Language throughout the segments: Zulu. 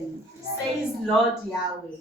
them, says Lord Yahweh.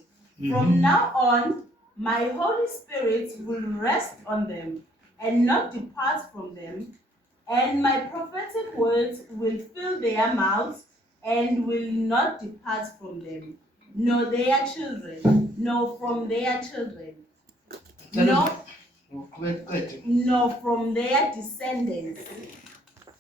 From now on, my Holy Spirit will rest on them and not depart from them, and my prophetic words will fill their mouths and will not depart from them, nor their children, nor from their children, nor from their descendants,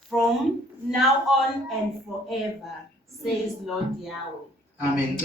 from now on and forever, says Lord Yahweh. Amen.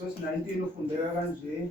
Verse 19 ufundeka kanje.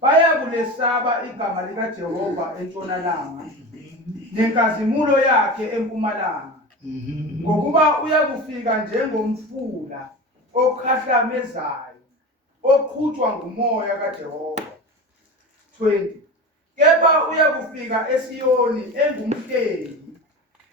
Bayakulesaba igama likaJehova entshonalanga nenkazimulo yakhe empumalanga. Ngokuba uyakufika njengomfula okhahlameza oqhutshwa ngumoya kaJehova. 20. Kepha uyakufika eSiyoni engumhleli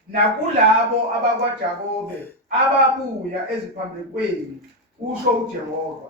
nakulabo abakwaJakobe ababuya eziphambekweni, usho uJehova.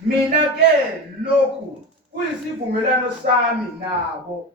Mina ke lokhu kuyisivumelano sami nabo,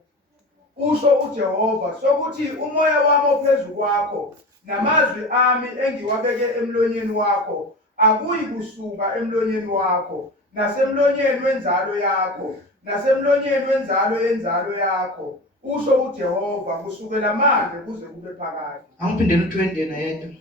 usho uJehova, sokuthi umoya wami ophezu kwakho namazwi ami engiwabeke emlonyeni wakho akuyi kusuka emlonyeni wakho nasemlonyeni wenzalo yakho nasemlonyeni wenzalo yenzalo yakho, usho uJehova, kusukela manje kuze kube phakade. Angiphindele u20 yena yedwa.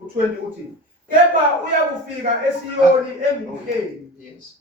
U20 uthi, kepha uyakufika eSiyoni engumhleli. Yes.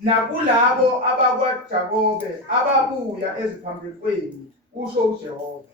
Nakulabo abakwaJakobe ababuya eziphambekweni, usho uJehova.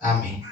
Amen.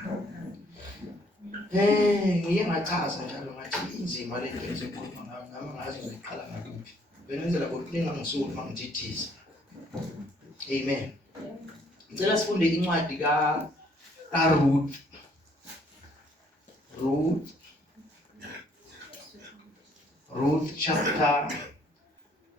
Ngiye ngachaza njalo ngathi inzima le nto ezokhuluma ngami ngazi ngiqala ngakuphi. Benenzela ukulinga ngisuku mangithithiza. Amen. Ngicela sifunde incwadi kaRuth. Ruth chapter.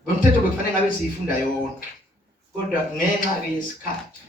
Bomthetho bekufanele ngabe siyifunda yonke. Kodwa ngenxa ke yesikhathi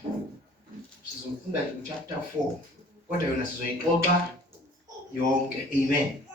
sizofunda nje chapter 4. Kodwa yona sizoyixoxa yonke. Amen.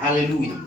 Hallelujah.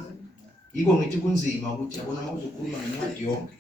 Yiko ngithi kunzima ukuthi yabona uma uzokhuluma ngencwadi yonke.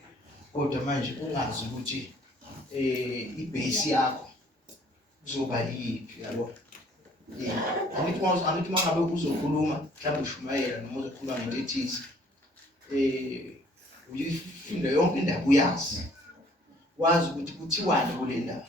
Kodwa manje ungazi ukuthi ibase yakho uzoba yiphi, yabo. Angithi mangabe uzokhuluma mhlawumbe ushumayela noma uzokhuluma ngento ethize. Uyifunda yonke indaba uyazi. Wazi ukuthi kuthiwani kule ndaba.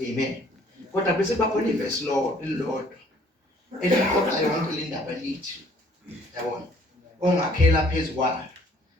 Amen. Kodwa bese bakhona iverse lilodwa elixoxa yonke le ndaba lithi, yabona, ongakhela phezulu kwayo.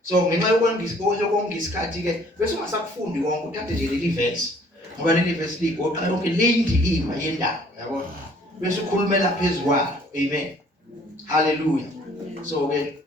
So ngenxa yokonga isikhathi ke bese ungasakufundi konke, uthathe nje leli verse ngoba leli verse ligoqa yonke le indikimba yendaba, yabona, bese ukhulumela phezulu kwayo. Amen. Hallelujah. So ke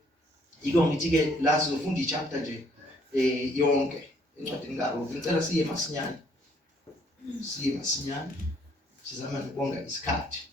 yiko ngithi ke la sizofunda ichapter nje yonke encwadini kaRuth. Ngicela siye masinyane sizama nokonga isikhathi.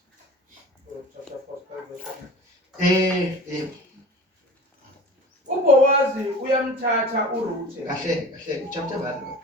uBowazi uyamthatha uRuthe. Kahle chapter 1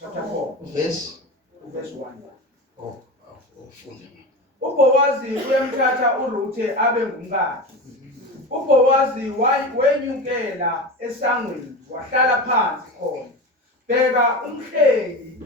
Chapter 4 verse 1. Funda. uBowazi uyamthatha uRuthe abe ngumkakhe. uBowazi wenyukela esangweni wahlala phansi khona. Bheka umhlengi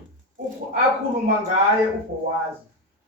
akhuluma ngaye uBowazi.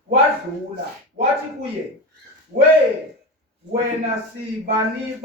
Wadlula wathi kuye, wena sibani,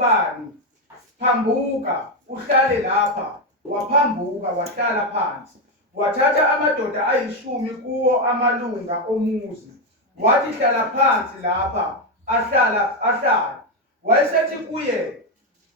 phambuka uhlale lapha. Waphambuka wahlala phansi. Wathatha amadoda 10 kuwo amalunga omuzi. Wathi hlala phansi lapha, ahlala. Wayesethi kuye,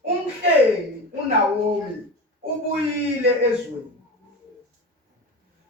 umhlengi uNawomi ubuyile ezweni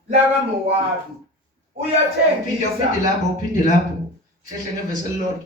lakaMowabi. Uyathengisa. Uphinde lapho. Hlehle ngeverse elilodwa.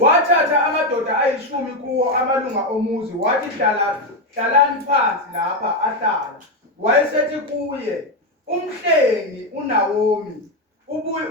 Wathatha amadoda 10 kuwo amalunga omuzi. Wathi hlalani phansi lapha, ahlala. Wayesethi kuye, umhlengi uNawomi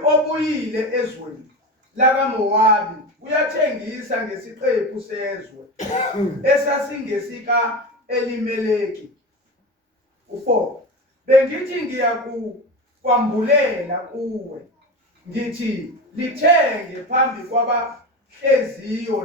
obuyile ezweni lakaMowabi uyathengisa ngesiqephu sezwe esasingesika Elimeleki. 4. Bengithi ngiyakukwambulela kuwe, ngithi lithenge phambi kwabahleziyo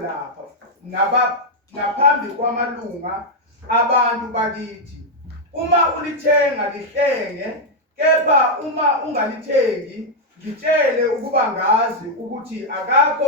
lapha naphambi kwamalunga abantu bakithi. Uma ulithenga lihlenge, kepha uma ungalithengi ngitshele ukuba ngazi ukuthi akakho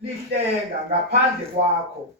lihlenga ngaphandle kwakho,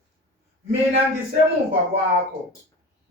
mina ngisemuva kwakho.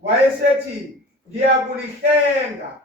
Wayesethi, ngiyakulihlenga.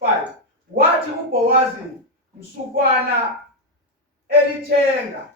5. Wathi uBowazi msukwana elithenga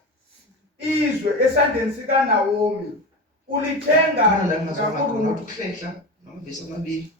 izwe esandleni sikaNaomi, ulithenga ngakhona ukuhlehla nomvisa amabili.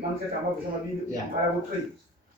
Mangithetha amavesi amabili ngala ku3.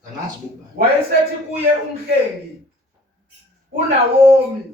Angazi ukuba Wayesethi kuye umhlengi uNaomi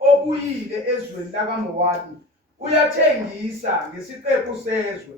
obuyile ezweni lakaMowabi, uyathengisa ngesiqephu sezwe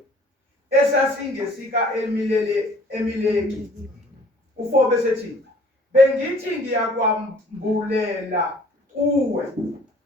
esasingesika Emeleki. U4 besethi, bengithi ngiyakwambulela kuwe,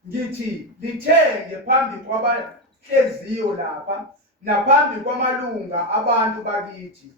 ngithi lithenge phambi kwabahleziyo lapha naphambi kwamalunga abantu bakithi.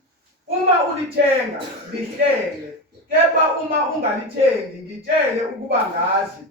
Uma ulithenga lihlele, kepha uma ungalithengi ngitshele ukuba ngazi,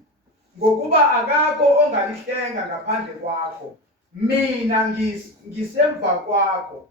ngokuba akakho ongalihlenga ngaphandle kwakho, mina ngisemva kwakho.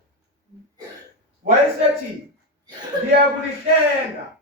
Wayesethi, ngiyakulihlenga.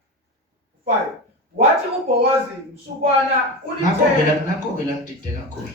5. Wathi uBowazi msukwana ulithenga. nakho vela ngidide kakhulu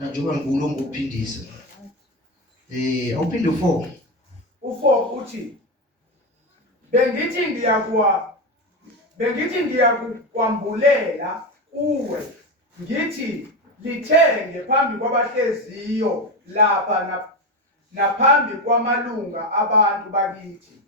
njengoba ngikulo ngokuphindisa. Awuphinde 4. U4 uthi, bengithi ngiyakwambulela kuwe, ngithi lithenge phambi kwabahleziyo lapha naphambi kwamalunga abantu bakithi.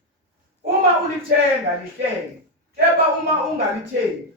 Uma ulithenga lihlele, kepha uma ungalithengi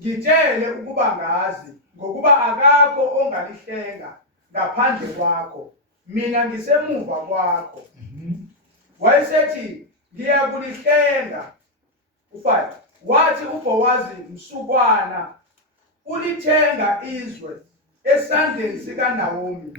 ngitshele ukuba ngazi, ngokuba akakho ongalihlenga ngaphandle kwakho, mina ngisemuva kwakho. Wayesethi, ngiyakulihlenga. U5. Wathi uBowazi msukwana ulithenga izwe esandleni sikaNaomi,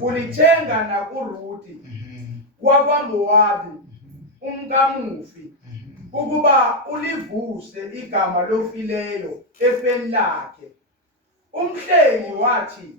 ulithenga nakuRuthi wakwaMowabi umkamufi, ukuba ulivuse igama lofileyo efeni lakhe. Umhlengi wathi,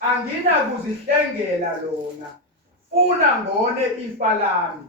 anginakuzihlengela lona, funa ngone ifa lami,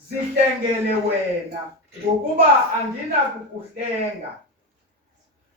zihlengele wena, ngokuba anginakukuhlenga.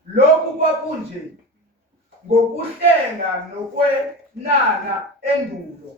Lokhu kwakunje ngokuhlenga nokwenana endulo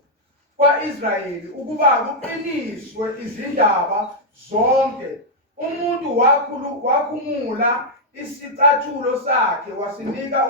kwa-Israyeli, ukuba kuqiniswe izindaba zonke. Umuntu wakhumula isicathulo sakhe wasinika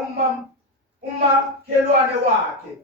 umakhelwane wakhe.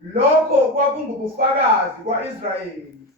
Lokho kwakungubufakazi kwa-Israyeli.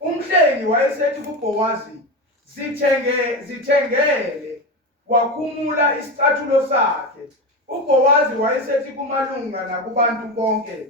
Umhlengi wayesethi kuBowazi, zithengele, wakhumula isicathulo sakhe. uBowazi wayesethi kumalunga nakubantu bonke,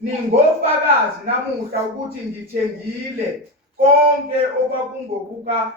ningofakazi namuhla ukuthi ngithengile konke okwakungokuka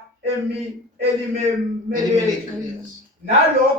Elimeleki, nakho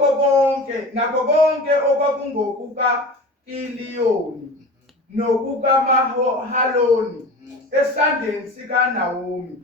konke okwakungokuka Kiliyoni nokuka Mahaloni esandleni sikaNaomi,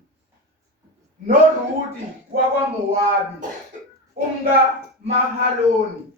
noRuthi wakwaMowabi umka Mahaloni,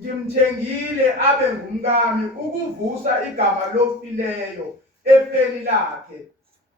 ngimthengile abe ngumkami ukuvusa igama lofileyo efeni lakhe,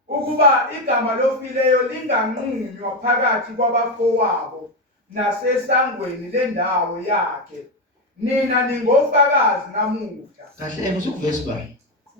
ukuba igama lofileyo linganqunywa phakathi kwabafowabo nasesangweni lendawo yakhe. Nina ningofakazi namuhla. Kahle usukuvesi ba.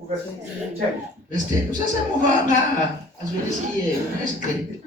Verse 10. Verse 10. Usesemuva azivele siye esiqini.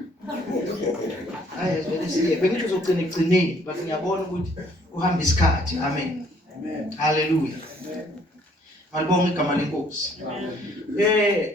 Azivele siye. Bengithi uzogcina ekugcineni, but ngiyabona ukuthi uhamba isikhathi. Amen. Amen. Hallelujah. Amen. Malibonga igama lenkosi.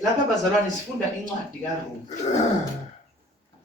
Lapha bazalwane sifunda incwadi kaRuth.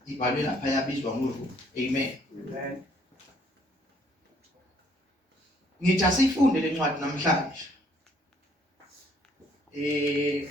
Ibhalwe lapha yabizwa ngoRuth. Amen. Amen. Ngithi asifunde lencwadi namhlanje.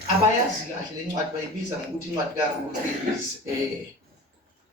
Abayazi kahle lencwadi bayibiza ngokuthi incwadi kaRuth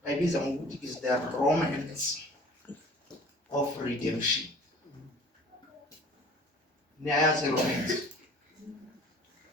bayibiza ngokuthi is the romance of redemption. Niyazi romance.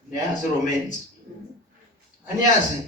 Niyazi romance. Aniyazi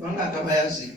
bangaka abayazi.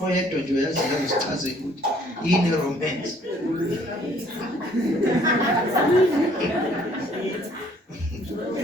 Oyedwa nje uyazi ngasichaze ukuthi yini romance.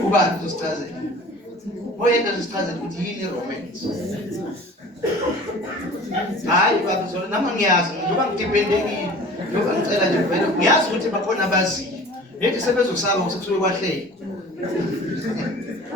Ubani usichaze? Oyedwa usichaze ukuthi yini romance. Hayi baba zona nama ngiyazi ngoba ngidependekile. Ngoba ngicela nje vele ngiyazi ukuthi bakhona abaziyo. Nethi sebezosaba usekusuke kwahleli.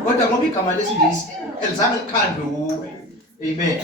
Kodwa ngoba igama lesingisi elizange likhandwe kuwe. Amen.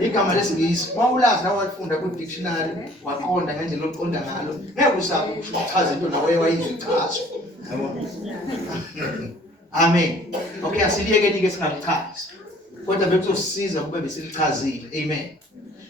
Igama lesingisi mawulazi nawe walifunda ku dictionary waqonda ngendlela oqonda ngalo ngeke usabe ukuchaza into nawe wayizichazo. Yabona? Amen. Okay, asiliyekeni ke singalichazi. Kodwa bekuzosisiza kube besilichazile. Amen.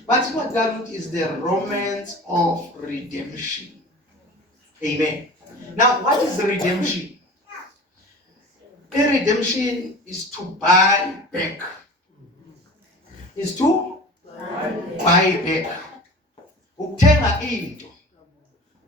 But what God is the romance of redemption. Amen. Now, what is redemption? Redemption is to buy back. Is to buy back. Ukuthenga into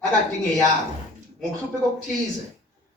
akadinge yakho ngokuhlupheka okuthize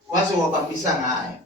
waze wabambisa ngayo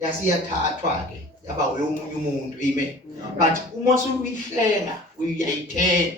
yasiyathathwa ke yaba omunye umuntu. Amen. But uma usuyihlenga uyayithenga.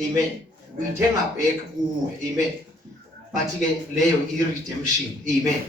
Amen. Uyithenga back kuwe. Amen. But ke leyo i-redemption. Amen.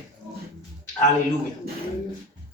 Hallelujah.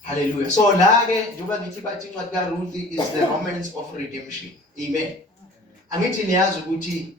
Hallelujah. So la ke njengoba ngithi bathi incwadi kaRuth is the romance of redemption. Amen. Angithi niyazi ukuthi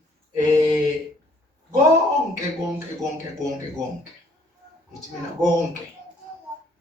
konke ngithi mina konke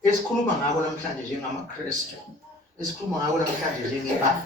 esikhuluma ngako namhlanje njengamaKristu, esikhuluma ngako namhlanje njengebandla,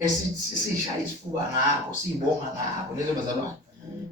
esishaya isifuba ngako, sibonga ngako lezo bazalwane.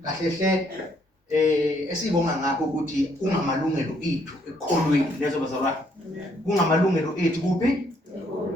Kahle hle esibonga ngakho ukuthi kungamalungelo ethu ekholweni lezo bazalwane. Kungamalungelo ethu kuphi?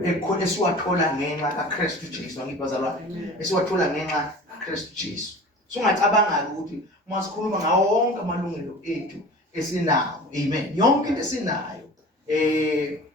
Ekholweni esiwathola ngenxa kaKristu Jesu ngibazalwane. Esiwathola ngenxa kaKristu Jesu. Sungacabanga ukuthi uma sikhuluma ngawo wonke amalungelo ethu esinawo. Amen. Yonke into esinayo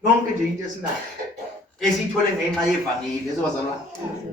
yonke nje into esinayo esithole ngenxa yevangeli lezo bazalwane.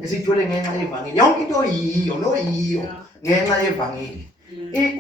Esithole ngenxa yevangeli. Yonke into yiyo ngenxa yevangeli.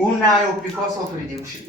Unayo because of redemption.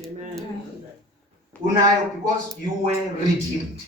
Unayo because you were redeemed.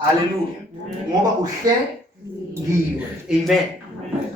Hallelujah. Ngoba uhlengiwe. Amen.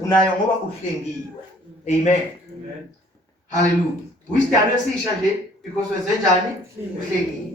Unayo ngoba uhlengiwe. Amen. Hallelujah. Wisidalwe esisha nje because wenzenjani? Uhlengiwe.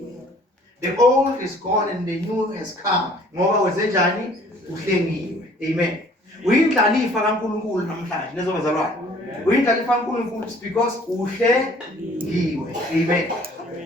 The old is gone and the new has come. Ngoba wenzenjani? Uhlengiwe. Amen. Uyindlalifa kaNkulunkulu namhlanje lezo bazalwane. Uyindlalifa kaNkulunkulu because uhlengiwe. Amen.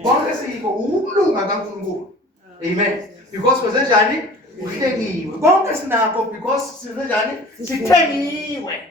Konke siko ukulunga kaNkulunkulu. Amen. Because wenzenjani? Uhlengiwe. Konke sinakho because sinzenjani? Sithengiwe.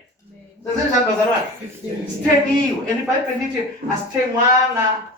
Senzenjani bazalwane? Sithengiwe. And iBhayibheli lithi asithengwanga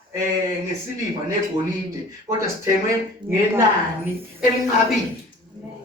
ngesiliva negolide kodwa sithengwe ngenani elinqabile.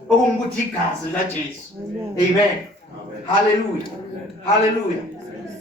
Okungukuthi igazi laJesu. Amen. Hallelujah. Hallelujah.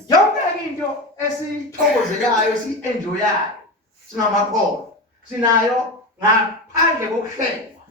Yonke into esithokozelayo esi-enjoyayo singamakholwa sinayo ngaphandle kokuhlengwa.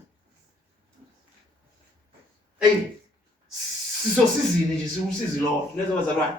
Sizosizini nje siwusizi lo lezo bazalwane.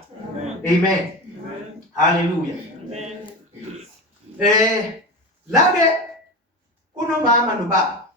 Amen. Hallelujah. La ke kunomama nobaba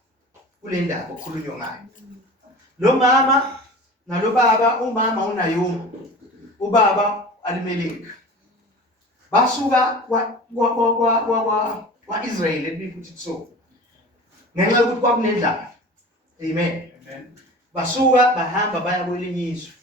kule ndaba okukhulunywa ngayo. Lo mama nalo baba, umama uNaomi, ubaba Elimeleki. Basuka kwa Israel elifuthi so. Ngenxa yokuthi kwakunendlala. Amen. Basuka bahamba baya kwelinye izwe.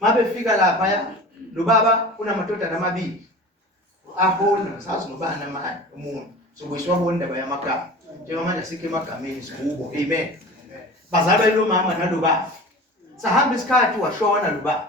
Mabefika lapha lo baba unamadodana amabili. Ahona sazi nobani amanye umuntu. So kuyisiwabona indaba yamagama. Njengamanje sikhe emagameni sikubo. Amen. Bazalwa lo mama nalo baba. Sahamba isikhathi washona lo baba.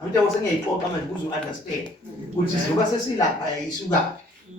Abantu awuse ngiyixoxa manje ukuze uunderstand ukuthi sizoba sesilapha yisuka.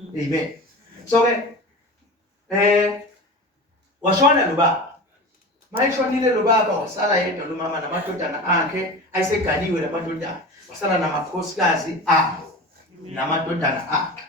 Amen. So ke washona lo baba. Mayishonile lo baba wasala yedwa lo mama namadodana akhe ayisegaliwe lamadodana. Wasala namakhosikazi akhe namadodana akhe.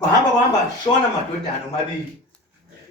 Bahamba shona amadodana omabili.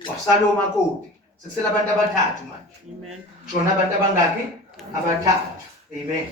Wasala umakoti. Sekusela abantu abathathu manje. Amen. Shona abantu abangaki? Abathathu. Amen.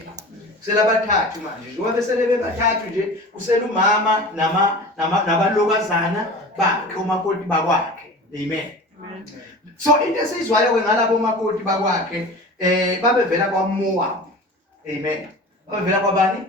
Kusela abathathu manje. Njengoba besele bebathathu nje kusela umama nabalokazana bakhe umakoti bakwakhe. Amen. Amen. So into esizwayo ngalabo makoti bakwakhe babevela kwaMoab. Amen. Babevela kwabani?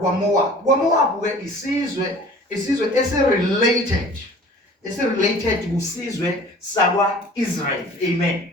KwaMoab. KwaMoab ke isizwe esirelated kusizwe sakwa Israel. Amen.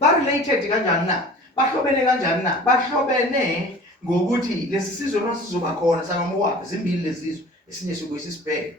Ba related kanjani na? Bahlobene kanjani na? Bahlobene ngokuthi lesi sizwe nasizoba khona sakaMoab zimbili lezizwe esinye sokuyisibheke.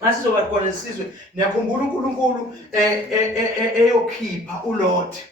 Masizoba khona isizwe niyakhumbula uNkulunkulu eyokhipha uLot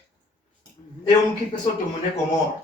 eyomkhipha eSodom neGomora.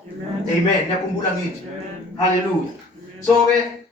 Amen. Niyakhumbula ngithi? Hallelujah. So ke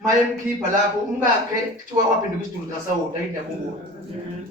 mayemkhipha lapho umkakhe kuthiwa waphinda kwisidumbu kaSawuli ayindakhumbula.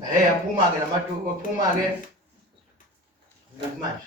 Aphuma ke aphuma ke manje.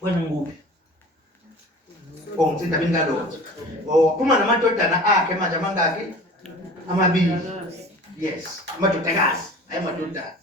Wena nguphi? Ngitsindabeni kaLot. Waphuma namadodana akhe manje amangaki? Amabili. Yes, amadodakazi, amadodana.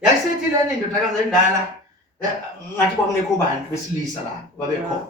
Yayisithi lena indodakazi endala ngathi kwakungekho bantu besilisa la babekhona.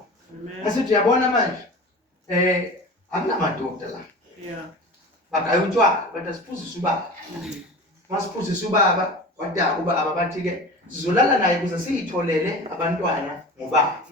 Asithi uyabona manje akunamadoda la. Bagaya utshwala bathi asiphuzise ubaba. Masiphuzise ubaba wadaka ubaba bathi ke sizolala naye kuze siyitholele abantwana ngobaba.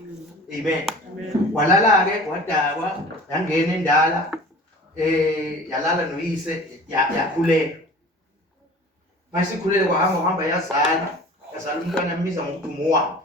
Amen. Walala ke wadakwa yangena endala yalala noyise yakhulela. Masikhulele kwahamba yazala umntwana ambiza ngokuthi Moab.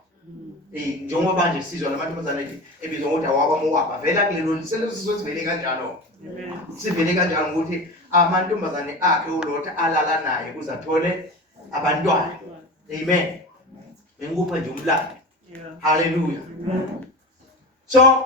Njengoba manje sizwa lamantombazane ebizwa ngokuthi awakwaMoab vela kulelo lisivele kanjalo. Sivele kanjalo ukuthi amantombazane akhe uLot alala naye kuze athole abantwana. Amen. Ngikupha nje umlando. Hallelujah. So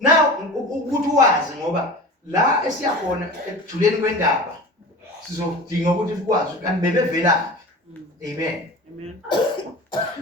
now ukuthi wazi ngoba la esiyakhona ekujuleni kwendaba sizodinga ukuthi ukwazi kanti bebevela. Amen. Amen.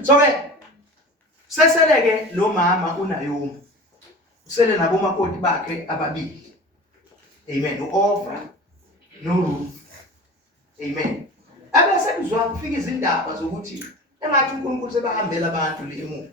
So ke seseleke lo mama uNaomi usele nabomakoti bakhe ababili. Amen. uOfra noRuth. Amen. Abese kuzwa kufika izindaba zokuthi engathi uNkulunkulu sebahambela abantu le emuva.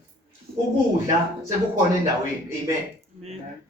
Ukudla sekukhona endaweni. Amen. Amen.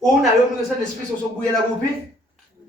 uNaomi kusenesifiso sokubuyela kuphi?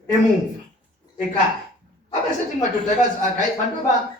Emuva ekhaya. Abese ethi madodakazi akayi bantu ba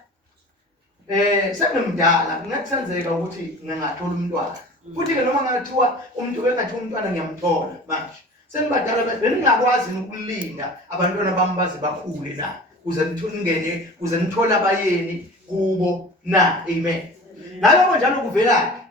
sengimdala kungakusenzeka ukuthi ngingathola umntwana. Futhi ke noma ngathiwa umuntu bengathi umntwana ngiyamthola manje. Senibadala beningakwazi ukulinda abantwana bami baze bakhule la. Kuze nithungene kuze nithola abayeni kubo na. Amen. Naloko njalo kuvelaphi?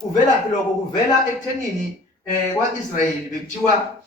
Kuvelaphi lokho? Kuvela ekuthenini kwaIsrayeli bekuthiwa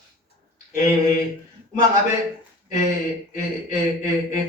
uma ngabe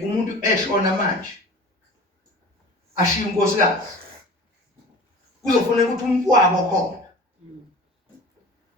umuntu eshona manje ashiya unkosikazi kuzofuneka ukuthi umfowabo khona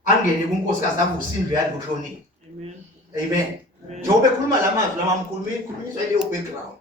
angene kunkosikazi akusindwe yakhe ushonile. Amen. Amen. Njengoba ekhuluma lamazwi khulunyiswa leyo background.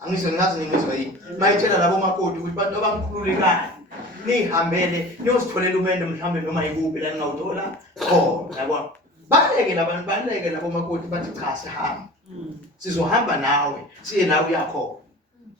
Angisho ngazi ngizwe yini. Mayitshela labo makoti ukuthi bantu abamkhululekayo nihambele niyositholela umendo mhlambe noma yikuphi la ningawuthola khona yabona. Baleke labantu baleke labo makoti bathi cha sihamba. Sizohamba nawe siye la uyakhona.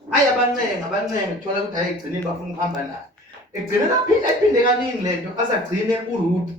Hayi abancenga kuthola ukuthi hayi egcineni bafuna ukuhamba naye. Egcineni aphinde kaningi lento asagcine uRuth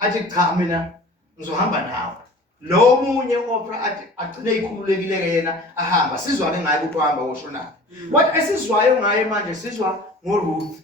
athi cha mina ngizohamba nawe. Lo munye uOfra athi agcine ikhululekile ke yena ahamba. Sizwa ke ngaye ukuthi uhamba usho na. What esizwayo ngaye manje sizwa ngoRuth.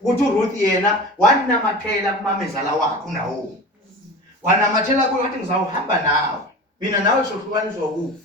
Ukuthi uRuth yena wanamathela kumamezala wakhe uNaomi. Wanamathela kuye wathi ngizawuhamba nawe. Mina nawe sohlukaniswa ukufa.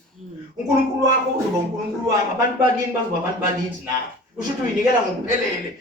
uNkulunkulu wakho uzoba uNkulunkulu wami. Abantu bakini bazoba abantu bakithi nawe. Usho ukuthi uyinikela ngokuphelele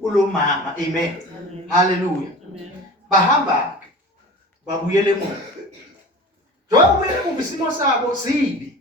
kulo mama. Amen. Hallelujah. Bahamba babuyele emuva. Njengoba ubuyele emuva isimo sabo sibi.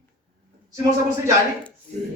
Isimo sabo sinjani?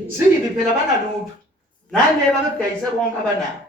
Sibi phela banalutho. Nale babedayisa bonke abanabo.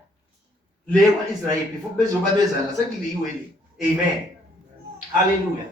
Le kwaIsrayeli futhi bezoba bezala sekuliwe le. Amen. Hallelujah.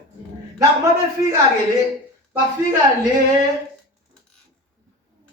Na uma befika ke le bafika le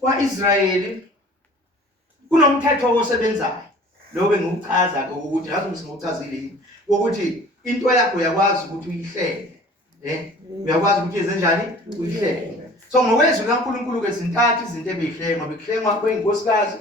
kwaIsrayeli kunomthetho osebenzayo. Lo bengiuchaza ke ukuthi ngathi ngisinguchazile ukuthi into yakho uyakwazi ukuthi uyihlele. Uyakwazi ukuthi yenze njani? Uyihlele. So ngokwezwi kaNkulunkulu ke zintathu izinto ebeyihlengwa bekuhlengwa kwenkosikazi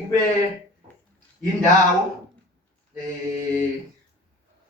kube indawo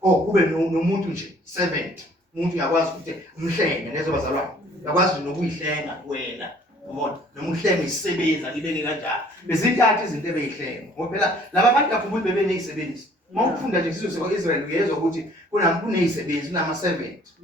kube nomuntu nje servant. Umuntu uyakwazi ukuthi umhlenge nezo bazalwane. Uyakwazi nokuyihlenga wena. Ubona noma uhlenge isisebenzi akibeke kanjalo. Bezintathu izinto ebeyihlengwa. Ngoba phela laba bantu kakhulu bebe nezisebenzi. Mawufunda nje isizwe sakwaIsrael uyezwa ukuthi kunezisebenzi kunama servant.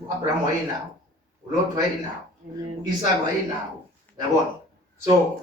uAbraham wayenawo, uLot wayenawo, uIsaka wayenawo. Yabona? So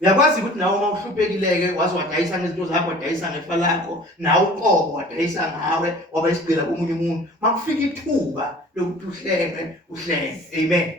Uyakwazi ukuthi nawe uma uhluphekileke wazi wadayisa ngezinto zakho, wadayisa ngefa lakho, nawe uqobo wadayisa ngawe, waba isigcila komunye umuntu. Makufika ithuba lokuthi uhlenge. Amen.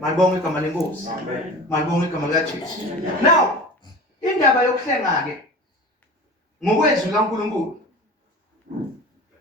Malibonge igama lenkosi. Malibonge igama likaJesu. Now, indaba yokuhlenga ke ngokwezwi likaNkulunkulu.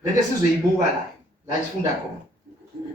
Lento sizoyibuka la sifunda khona.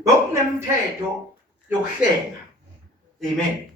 Bekunemithetho yokuhlenga. Amen.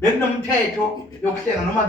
Bekunomthetho yokuhlenga noma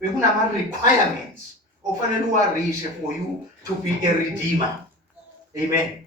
bekunama requirements ofanele uwarishe for you to be a redeemer. Amen.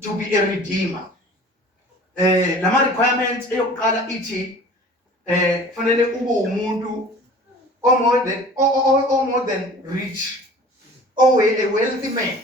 To be a redeemer. Lama requirements eyokuqala ithi fanele ube umuntu more than rich, or a wealthy man.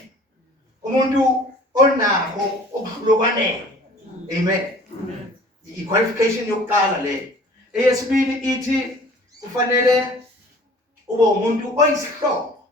Umuntu onakho okuhlukane. Amen. I-qualification yokuqala le. Eyesibili ithi kufanele ube umuntu oyisihlobo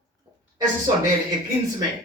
esisondele, a kinsman.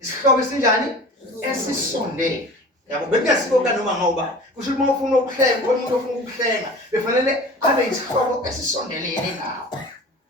Isihlobo esinjani? Esisondele. Yabo bekuyasiboka noma ngoba kusho uma ufuna ukuhlenga, umuntu ofuna ukuhlenga befanele abe isihlobo esisondelene nawe.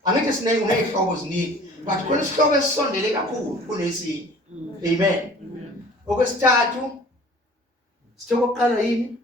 Angithi unezihlobo eziningi, but khona isihlobo esisondele kakhulu kunesinye. Amen. Okwesithathu sithoba ukuqala yini?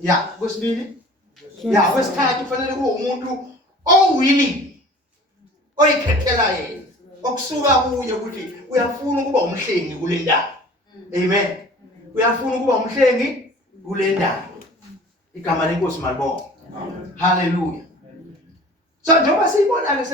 Yeah, kwesibili. Yeah, kwesithathu kufanele kube umuntu willing, oyikhethela yena, okusuka kuye ukuthi uyafuna ukuba umhlengi kule ndaba. Amen. Uyafuna ukuba umhlengi kule ndaba. Igama lenkosi malibonga. Hallelujah. So njengoba siyibona ke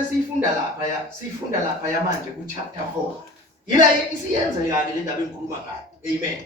sifunda lapha manje ku chapter 4. Yila isiyenza ke le ndaba engikhuluma ngayo. Amen.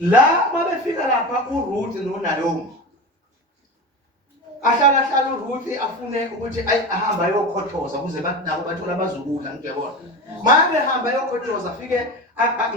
La mabefika lapha uRuth noNaomi. Ahlala uRuth afune ukuthi ahamba ayokhothoza ukuze nabo bathola abazukudla ngiyabona. Mabe hamba ayokhothoza afike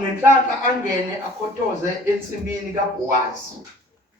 ngenhlanhla angene akhothoze ensimbini kaBoaz.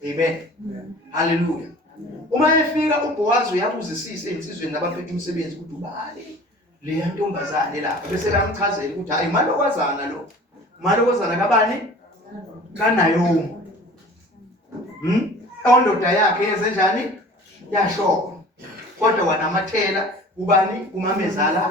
Amen. Hallelujah. Uma efika uBoaz uyabuzisisa insizweni nabaphethe umsebenzi ukuthi ubani le ntombazane lapha bese lamchazela ukuthi hayi malokwazana lo. Malokwazana kabani? KaNaomi. Ondoda yakhe yenzenjani? Yashoka. Kodwa wanamathela kubani? Kumamezala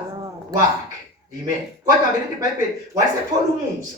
wakhe. Amen. Kodwa ke lithi iBhayibheli wayesethola umusa.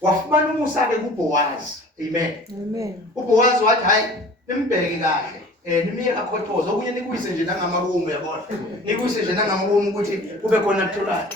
Wafumana umusa ke kuBoaz. Amen. Amen. uBoaz wathi hayi nimbheke kahle. Nimike akhothoza okunye nikuyise nje nangamabomu yabona. Nikuyise nje nangamabomu ukuthi kube khona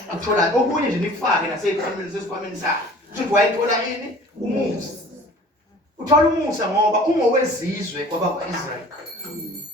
akutholayo. Okunye nje nikufake nasesikhwameni sakhe. Ukuthi wayithola ini? Umusa. Uthola umusa ngoba ungowezizwe kwabakwaIsrael.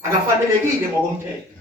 Akafanelekile ngokomthetho.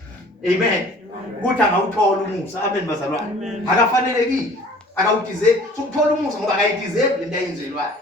Amen. Ukuthi angawuthola umusa. Amen bazalwane. Akafanelekile. Akawudeserve. Ukuthola umusa ngoba akayideserve lento ayenzelwayo.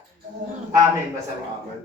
Amen bazalwane.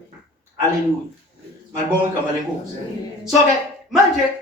Hallelujah. Malibonga igama lenkosi. So ke manje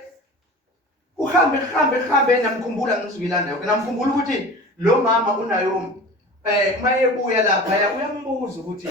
uhambe namkhumbula ngizwilanda. Namkhumbula ukuthi lo mama uNaomi mayebuya lapha uyambuza ukuthi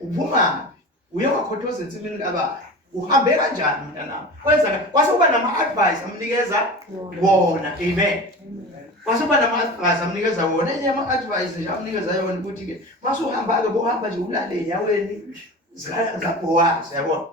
uphuma uye wakhothoza ensimini kababa. Uhambe kanjani mntanami? Kwenza kwase kuba nama advice amnikeza wona. Amen. Kwase kuba nama advice amnikeza wona. Enye ama advice nje amnikeza yona ukuthi ke masuhamba ke bohamba nje ulale enyaweni zikaBoaz yabona.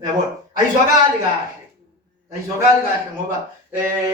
Yabona. Ayizwakali kahle ngoba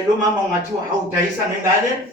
lo mama ungathiwa awudayisa ngengane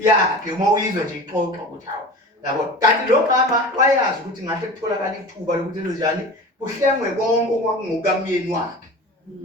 yakhe uma uyizwa nje ixoxa ukuthi hawo yabona. Kanti lo mama wayazi ukuthi ngahle kutholakala ithuba lokuthi njani kuhlengwe konke okwakungokamyeni wakhe.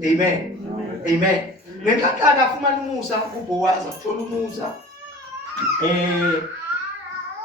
Amen. Amen. Ngenhlanhla afumana umusa kuBoaz athola umusa.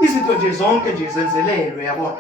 Izinto nje zonke nje zenzelelwe yabona.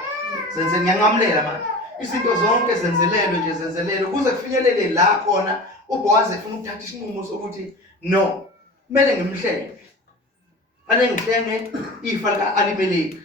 Ngiyanqamulela manje. Izinto zonke zenzelelwe kuze kufinyelele la khona uBoaz efuna ukuthatha isinqumo sokuthi no, kumele ngimhlenge. Fanele ngihlenge ifa likaAlimeleki.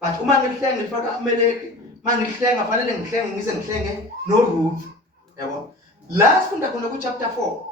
But uma ngihlenge ifa likaAlimeleki, mangihlenga fanele ngihlenge noRuth. Yabo. La sifunda khona ku chapter 4.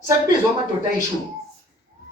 Sekubizwa amadoda ayishumi.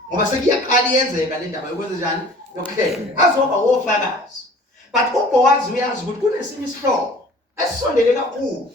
Ngoba sekuyaqala iyenzeka le ndaba yokwenza njani? Yokuhlenga. Azoba wofakazi. But uBoaz uyazi ukuthi kunesinye isihlobo esisondele kakhulu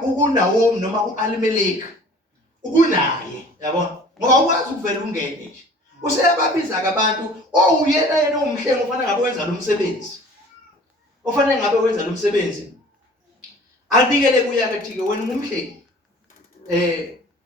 kuNaomi noma kuAlimeleki. Ukunaye, yabona? Ngoba ukwazi ukuvela ungene nje. Useyababiza ke abantu uyena umhlengi ofanele ngabe wenza lo msebenzi. Ofanele ngabe wenza lo msebenzi. anikele kuya kethi-ke wena ungumhlengi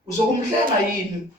uzokumhlenga yini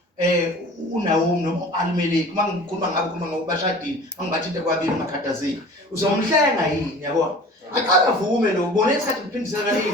uNaomi noma uAlimeleki uma ngikhuluma ngabo ngobashadini angibathinte kwabili emakhathazini uzomhlenga yini yabona aqala avume lo ubone isikhathi kuphindisela kaningi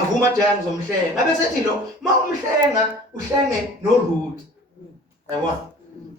avuma athi ngizomhlenga ngabe sethi lo uma umhlenga uhlenge noRuth yabona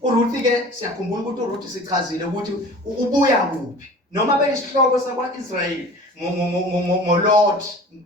uRuth ke siyakhumbula ukuthi uRuth sichazile ukuthi ubuya kuphi noma beyisihloko sakwaIsrayeli ngoLot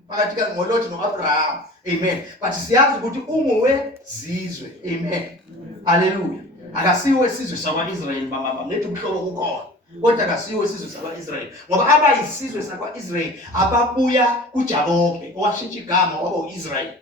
phakathi kaNgolot noAbraham amen but siyazi ukuthi ungowezizwe amen haleluya akasiwe isizwe sakwaIsrayeli baba ngethu umhlobo kukhona kodwa akasiwe isizwe sakwaIsrayeli ngoba abayisizwe sakwaIsrayeli ababuya kuJakobe owashintsha igama waba uIsrayeli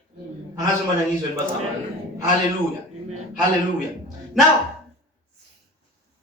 angazi mana ngizwe libazalwane haleluya haleluya now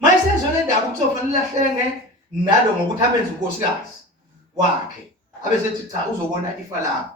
mayisezwe le ndaba ukuthi kufanele ahlenge nalo ngokuthi abenze unkosikazi wakhe abesethi cha uzobona ifa lami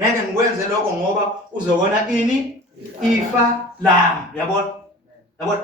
ngeke ngikwenze lokho ngoba uzobona ini ifa lami yabona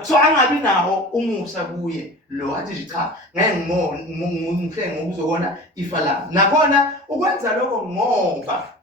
so angabi nawo umusa kuye lo athi cha ngeke ngimhlenge ngoba uzobona ifa lami nakhona ukwenza lokho ngoba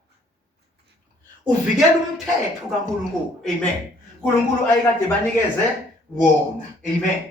uvikela umthetho kaNkulunkulu amen uNkulunkulu ayekade banikeze wona amen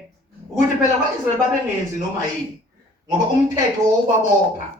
ukuthi phela kwaIsrael babengenzi noma yini ngoba umthetho wobabopha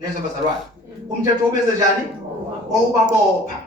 neza bazalwane umthetho obeze njani owubabopha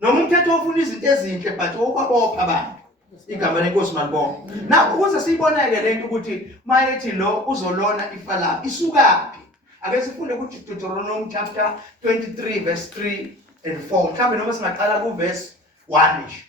noma umthetho ofuna izinto ezinhle but owubabopha abantu igama lenkosi malibonga na ukuze siyiboneke lento ukuthi mayethi lo uzolona ifa lami isukaphi ake sifunde ku Deuteronomy chapter 23 verse 3 and 4 mhlawumbe noma singaqala ku verse 1 nje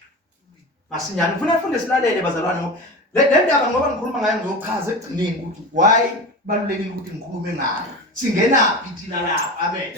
masinyane ufuna ufunde silalele bazalwane le ndaba ngoba ngikhuluma ngayo ngizochaza egcineni ukuthi why balulekile ukuthi ngikhulume ngayo singenaphi thina lapha amen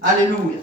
haleluya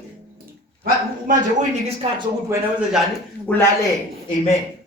manje uyinika isikhathi sokuthi wena wenze njani ulalele amen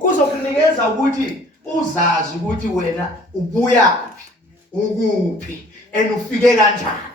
kuzokunikeza ukuthi uzazi ukuthi wena ubuyaphi ukuphi ufike kanjani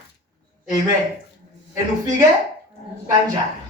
amen ufike kanjani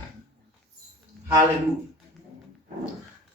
haleluya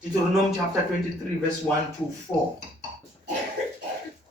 Deuteronomy chapter 23 verse 1 to 4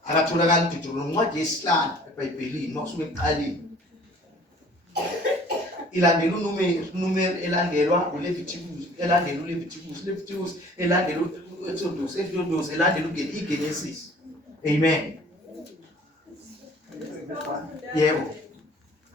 akatholakala uDeuteronomy ncwadi yesihlanu eBhayibhelini masuke eqaleni ilandela uNumeri elandelwa uLeviticus Leviticus elandela Exodus elandela iGenesis amen yebo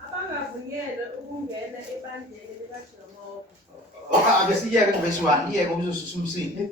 abangavunyelwe ukungena ebandleni likaJehova ake siyeke verse 1 iyeke ngoba uzosusa umsindo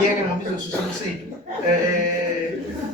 iyeke ngoba uzosusa umsindo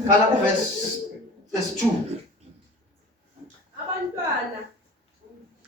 kala ku verse 2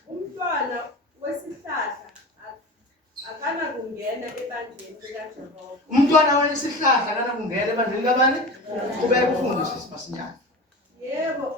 umntwana wesihlahla akana kungena ebandleni likaJehova umntwana wesihlahla akana kungena ebandleni likabani ubeke ufundisise masinyane yebo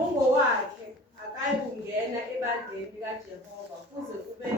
ongowakhe akayi kungena ebandleni likaJehova kuze kube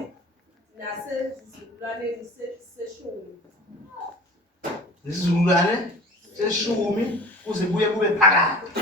nasesizukulwaneni seshumi isizukulwane seshumi kuze buye kube phakathi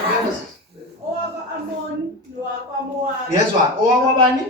owakwa-Amoni nowakwa-Mowabi yezwa owakwabani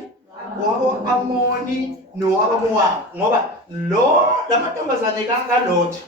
owakwa-Amoni nowakwa-Mowabi ngoba lamantombazane kaLothi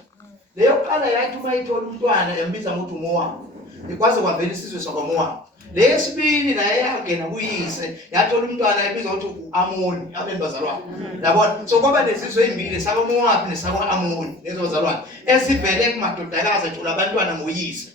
leyo qala yathi uma ithola umntwana embiza ngokuthi uMowabi ikwazi kwavela isizwe sakwaMowabi lesibili naye yangena kuyise yathola umntwana ebizwa ukuthi uAmoni abeni bazalwane yabona so kwaba nezizwe ezimbili sakwaMowabi nesakwa-Amoni lezo bazalwane esivele kumadodakazi ethola abantwana ngoyise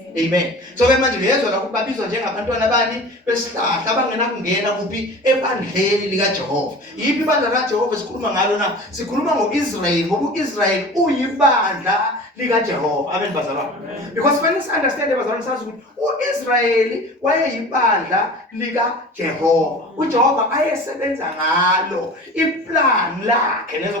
amen so ke manje uyezwa la babizwa njengabantwana bani besihlahla abangena kungena kuphi ebandleni likaJehova yipi ibandla likaJehova sikhuluma ngalo na sikhuluma ngoIsrayeli ngoba uIsrayeli uyibandla likaJehova amen bazalwane because when you understand bazalwane sazi ukuthi uIsrayeli wayeyibandla likaJehova uJehova ayesebenza ngalo iplan lakhe lezo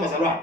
bazalwane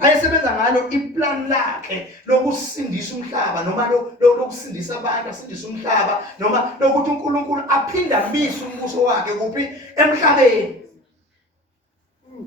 ayesebenza ngalo iplan lakhe lokusindisa umhlaba noma lokusindisa abantu asindisa umhlaba noma lokuthi uNkulunkulu aphinda abise umbuso wakhe kuphi emhlabeni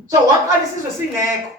so waqala isizwe singekho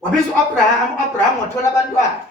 wabiza uAbraham wathola abantwana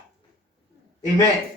amen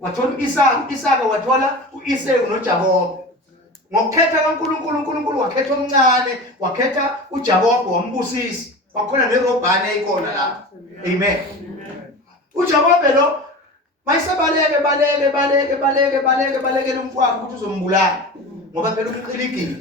wathola uIsaka wathola uIsaka noJakobe ngokukhetha kaNkulunkulu uNkulunkulu wakhetha omncane wakhetha uJakobe wambusisa wakhona neRobhani ayikona la amen uJakobe lo mayisebaleke umfowabo ukuthi uzombulala ngoba phela umqiligile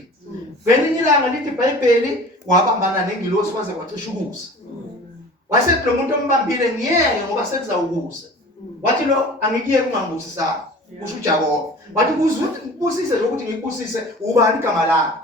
Ngelinye ilanga lithi iBhayibheli wabambana nengilosi kwaze kwacisha ukusa. Wasethi lo muntu ombambile ngiyeke ngoba sekuzawukusa. Wathi lo angikuyeki ungangibusisanga. Kusho uJakobe. Wathi kubusise lokuthi ngikubusise ubani igama lakho.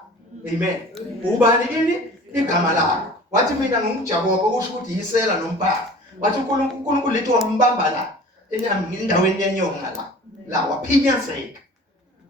Amen. Ubani ini igama lakho. Wathi mina ngumJakobe okusho ukuthi yisela nomphathi. Wathi uNkulunkulu lithi wambamba la endaweni yenyonga la waphinyazeka.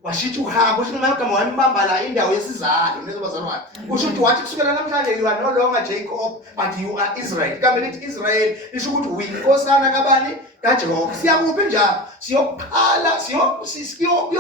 Washithi uhamba usho noma igama wambamba la indawo yesizalo nezobazalwane. Usho ukuthi wathi kusukela namhlanje you are no longer Jacob but you are Israel. Igama lithi Israel lisho ukuthi uyinkosana kabani kaJehova. Siyakuphi njalo? Siyoqala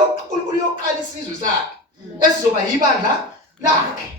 uNkulunkulu uyoqala isizwe sakhe esizoba yibandla lakhe.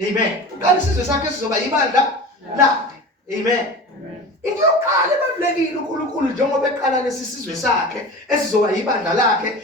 Amen. Uqala isizwe sakhe esizoba yibandla lakhe. Amen. Into yokuqala ebalulekile uNkulunkulu njengoba eqala lesizwe sakhe esizoba yibandla lakhe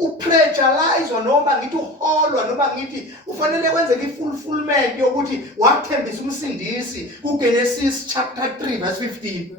upressurize noma ngithi uholwa noma ngithi ufanele kwenzeke ifulfillment yokuthi wathembisa umsindisi kuGenesis chapter 3 verse 15.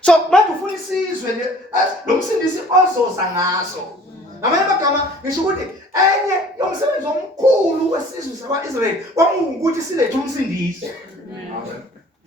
So manje ufuna isizwe lo msindisi ozoza ngaso. Ngamanye amagama ngisho ukuthi enye yomsebenzi omkhulu wesizwe sakwa-Israyeli kwakungukuthi silethe umsindisi.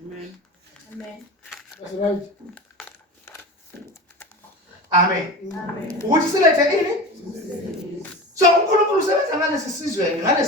Amen. Amen. That's right. Amen. Ukuthi silethe ini? So uNkulunkulu usebenza ngalesi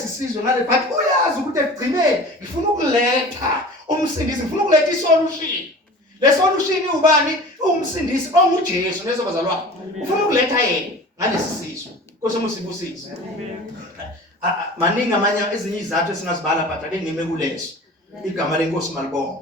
sizwe ngale but uyazi ukuthi egcineni ngifuna ukuletha umsindisi, ngifuna ukuletha isolution. Le solution ubani? Umsindisi onguJesu nezobazalwane. Ufuna ukuletha yena ngalesi sizwe. Nkosi musibusise. Maningi amanye ezinye izathu esingazibala but ake ngime kuleso. Igama lenkosi malibonga.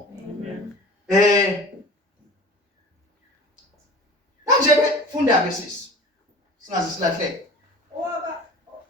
Manje funda ke sisi. Singaze silahleke.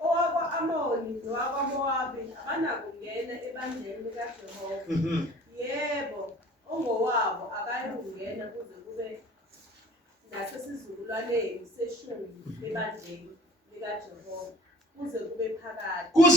Owakwa-Amoni nowakwa-Mowabi abanakungena ebandleni likaJehova. Yebo, ongowabo akayikungena kuze kube nasesizukulwaneni seshumi ebandleni likaJehova kuze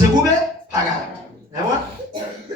kube phakade. Yabona?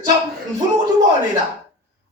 So ngifuna ukuthi ubone la.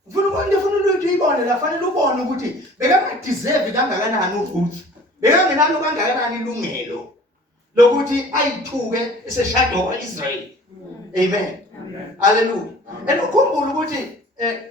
Ngifuna ukuthi ibone la, fanele ubone ukuthi bekanga-deserve kangakanani uRuth. Bekangenalo kangakanani ilungelo lokuthi ayithuke eseshadwa kwa-Israyeli. Amen. Hallelujah. And ukhumbule ukuthi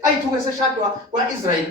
ayithuke eseshadwa kwa-Israyeli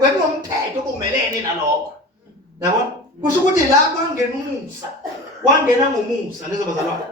bekunomthetho obumelene nalokho. Yabona? Kusho ukuthi la kwangena umusa. Wangena ngomusa nezobazalwane.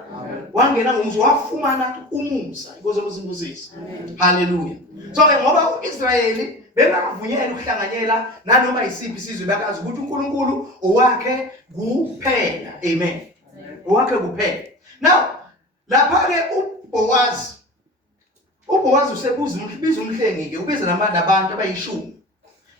Wangena ngomusa, wafumana umusa inkosi yobusibusisi. Hallelujah. So ngoba uIsrayeli bengavunyelwa ukuhlanganyela nanoma isiphi isizwe bakazi ukuthi uNkulunkulu owakhe kuphela. Amen. Owakhe kuphela. Now lapha ke uBoaz usebuza umhlengi ke ubiza nabantu abayishumi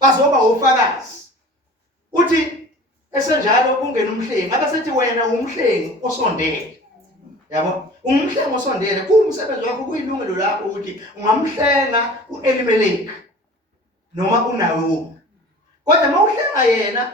bazoba ofakazi. Uthi esenjalo kungena umhlengi abasethi wena umhlengi osondele. Yabo umhlengi osondele kumsebenzi wakho kuyilungelo lakho ukuthi ungamhlenga uElimeleki noma uNaomi. Kodwa mawuhlenga yena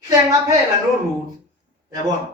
hlenga phela noRuth. Yabona?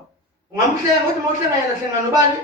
Ungamhlenga ukuthi mawuhlenga yena hlenga nobani?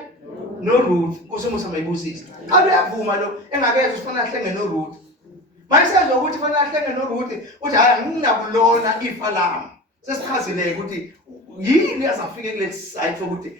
NoRuth. Nkosi musamayibusisa. Xa uyavuma lo engakeze ufuna ahlenge noRuth. Mayisenzwa ukuthi ufuna ahlenge noRuth uthi hayi nginabulona ifa lami. Sesichazileke ukuthi yini azafike kule site ukuthi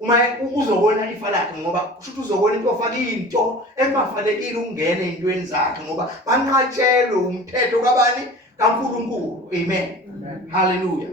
uma uzobona ifa lakhe ngoba kusho ukuthi uzobona into ofaka into engafanelekile ukungena ezintweni zakhe ngoba banqatshelwe umthetho kabani kaNkulunkulu. Amen. Hallelujah.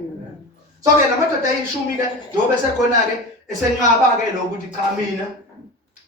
So ke namadoda ayishumi ke njengoba esekhona ke esenqaba ke lo ukuthi cha mina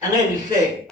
angeke ngihleke.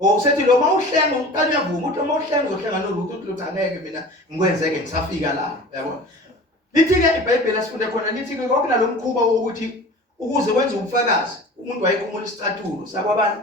Usethi lo mawuhlenga uqala uyavuma ukuthi mawuhlenga uzohlenga noRuth uthi lo angeke mina ngikwenzeke ngisafika la. Yabona? Lithi-ke iBhayibheli asifunde khona lithi-ke kwakunalo mkhuba wokuthi ukuze wenze ubufakazi umuntu wayekhumula isicathulo sakwabani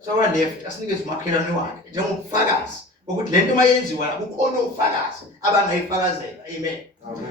sakwa-left asinikeze umakhelwane wakhe njengobufakazi ukuthi lento mayenziwa la kukhona ubufakazi abangayifakazela. Amen.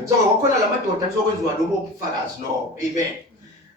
So kwakhona la madoda kuzokwenziwa lobo bufakazi lobo. Amen.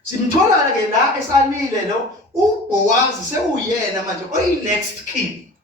Simthola-ke la esalile lo uBowazi sekuyena manje oyi-next king.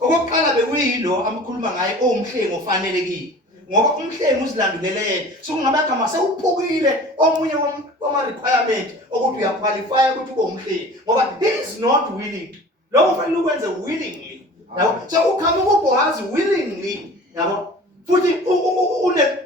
Okokuqala bekuyilo amkhuluma ngaye owumhlengi ofanelekile. Ngoba umhlengi uzilandulelele sokungabagama sewuphukile omunye wama-requirement ukuthi uyaqualify ukuthi ube umhlengi ngoba he is not willing. Lokho fanele ukwenze willingly. Yabo? So ukhama kuBowazi willingly. Yabo? Futhi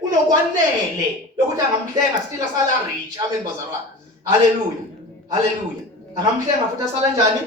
unokwanele lokuthi angamhlenga still asala rich. Amen bazalwane. Hallelujah. Hallelujah. Akamhlenga futhi asala njani?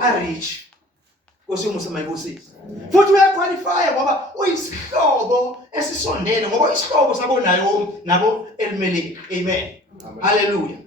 A-rich. Nkosi umusema ibusisi. Futhi uyaqualify ngoba uyisihlobo esisondele ngoba isihlobo sabo nayo nabo Elimeleki. Amen. Hallelujah.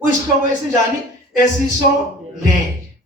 Uyisihlobo esinjani? Esisondele.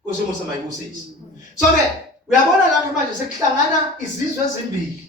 Nkosi umusema ibusisi. So ke uyabona lapha manje sekuhlangana izizwe ezimbili.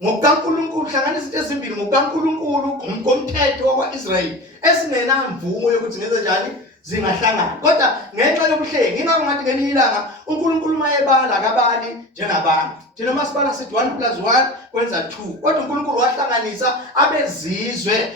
NgokukaNkulunkulu hlangana izinto ezimbili ngokukaNkulunkulu ngomthetho wakwaIsrayeli esingenamvumo yokuthi ngenze njani zingahlangana. Kodwa ngenxa yobuhlengi ingakho ngathi ngelinye ilanga uNkulunkulu mayebala akabali njengabantu. Thina masibala sithi 1 + 1 kwenza 2. Kodwa uNkulunkulu wahlanganisa abezizwe,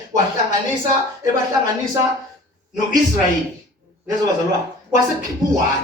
ebahlanganisa noIsrayeli. Lezo bazalwane wasekhipha u1.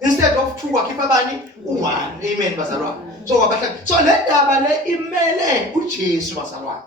Instead of 2 wakhipha bani? U1. Amen bazalwane. So le ndaba le imele uJesu bazalwane.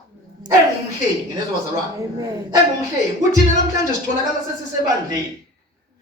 Engumhlengi lezo bazalwane. Engumhlengi. Kuthina namhlanje sitholakala sesisebandleni.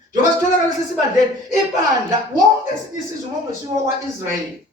Njengoba sitholakala sesibandleni, ibandla wonke isizwe ngomesiwe kwaIsrayeli.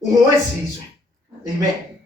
Ungowesizwe. Amen.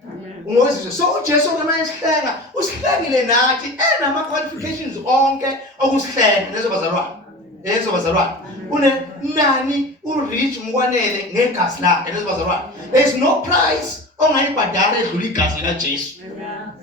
Ungowesizwe. So uJesu noma esihlenga, usihlengile nathi enama qualifications onke okusihlenga lezo bazalwane. Lezo bazalwane. Unenani urich ngokwanele ngegazi lakhe lezo bazalwane. There is no price ongayibhadala edlula igazi likaJesu.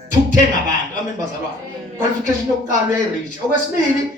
Tukuthenga abantu. Amen bazalwane. Qualification yokuqala uyayirich. Okwesibili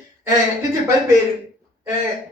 lithi iBhayibheli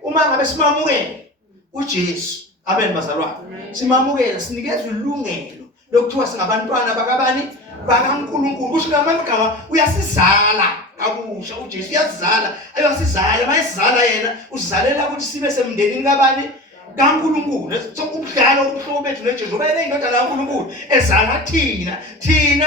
uma ngabe simamukele uJesu, amen bazalwane. Simamukele sinikezwe ilungelo lokuthiwa singabantwana bakabani? BakaNkulunkulu. Kusho ngamagama uyasizala kabusha uJesu uyasizala. Ayosizala mayisizala yena usizalela ukuthi sibe semndenini kabani? kaNkulunkulu. So ubudlalo ubuhlobo bethu noJesu ubele indodana kaNkulunkulu ezala thina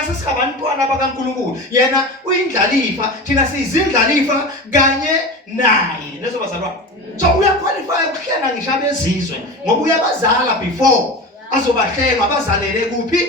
sesingabantwana bakaNkulunkulu. Yena uyindlalifa, thina siyizindlalifa kanye naye. Lezo bazalwane. So uyaqualify ukuhlenga ngisho abezizwe ngoba uyabazala before azobahlenga bazalele kuphi?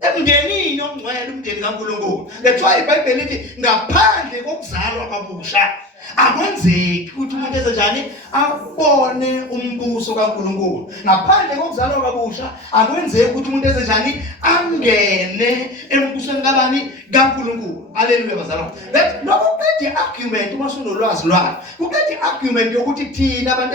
Emndenini ongcwele, umndeni kaNkulunkulu. That's why iBhayibheli lithi ngaphandle kokuzalwa kabusha akwenzeki ukuthi umuntu ezenjani abone umbuso kaNkulunkulu. Ngaphandle kokuzalwa kabusha akwenzeki ukuthi umuntu ezenjani angene embusweni kabani? kaNkulunkulu. Hallelujah bazalwane. That lokuphethe argument uma sunolwazi lwayo. Kuphethe argument yokuthi thina abantu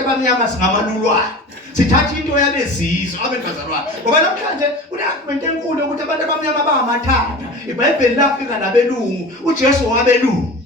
abamnyama singamalulwane. Sithatha into yabezizwe abentu bazalwane. Ngoba namhlanje une-argument enkulu ukuthi abantu abamnyama bangamathatha. iBhayibheli lafika nabelungu, uJesu wabelungu.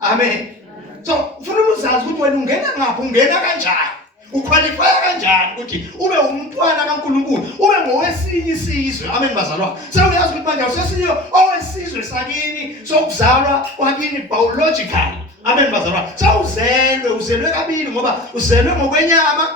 Amen. So ufuna uzazi ukuthi wena ungena ngaphi, ungena kanjani, uqualify kanjani ukuthi ube umntwana kaNkulunkulu, ube ngowesinye isizwe. Amen bazalwane. Sewuyazi ukuthi manje usesiyo owesizwe sakini sokuzalwa kwakini biological. Amen bazalwane. Uzelwe kabili ngoba uzelwe ngokwenyama.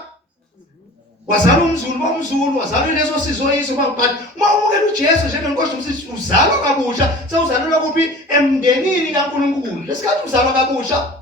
Wazalwa umZulu, wazalwa leso sizwe yiso but uma umukela uJesu njengenkosi umsisi uzalwa kabusha, sewuzalelwa kuphi? Emndenini kaNkulunkulu. Lesikhathi uzalwa kabusha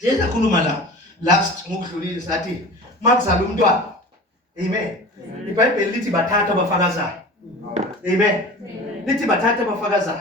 yenza khuluma la last ngokudlulile sathi makuzala umntwana. Amen. iBhayibheli lithi bathatha abafakazayo. Amen. Lithi bathatha abafakazayo.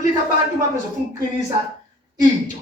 Lithi abantu uma bezofuna ukuqinisa into.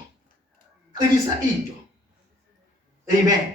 Amen.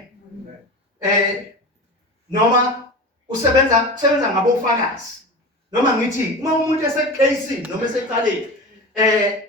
Noma usebenza ngabofakazi. Noma ngithi uma umuntu eseqhayisini noma eseqaleni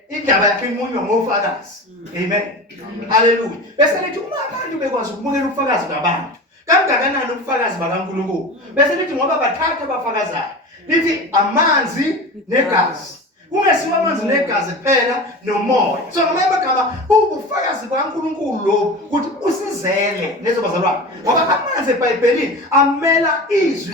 indaba yakhe imunywa ngofakazi. Amen. Hallelujah. Bese lithi uma abantu bekwazi ukumukela ubufakazi babantu, kangakanani ubufakazi bakaNkulunkulu? Bese lithi ngoba bathatha abafakazayo. Lithi amanzi negazi. Kungesiwa amanzi negazi kuphela nomoya. So ngamagama ubufakazi bakaNkulunkulu lo ukuthi usizele lezo bazalwane. Ngoba amanzi eBhayibhelini amela izwi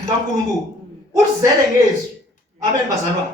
likaNkulunkulu. Usizele ngezwi. Amen bazalwane.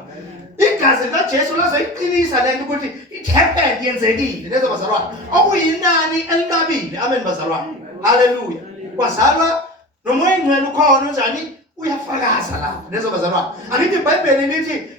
Igazi likaJesu lazoyiqinisa lento ukuthi it happened, yenzekile lezo bazalwane. Okuyinani elinqabile. Amen bazalwane. Hallelujah. Kwazalwa nomoya ingcwele ukhona njani? Uyafakaza la lezo bazalwane. Angithi iBhayibheli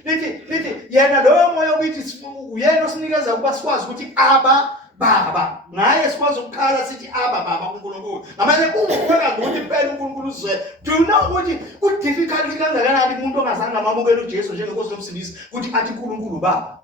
lithi yena loyo moya ukuthi uyena osinikeza ukuba sikwazi ukuthi aba baba. Naye sikwazi ukukhala sithi aba baba uNkulunkulu. Ngamanye ungubeka ukuthi impela uNkulunkulu uzwe. Do you know ukuthi ku difficult kangakanani umuntu ongazange amamukela uJesu njengenkosi nomsindisi ukuthi athi uNkulunkulu baba?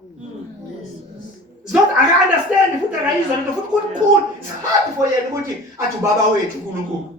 It's not I understand futhi akayizwa lento futhi kukhulu. It's hard for yena ukuthi athi baba wethu uNkulunkulu.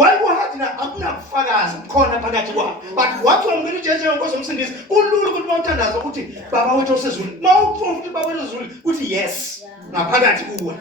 Wayebuhadi na akunakufakaza khona phakathi kwabo. But wathi wamukela uJesu njengenkosi nomsindisi, kulula ukuthi mawuthandaza ukuthi baba wethu osezulwini. Mawuthi ukuthi baba wethu osezulwini uthi yes ngaphakathi kuwe.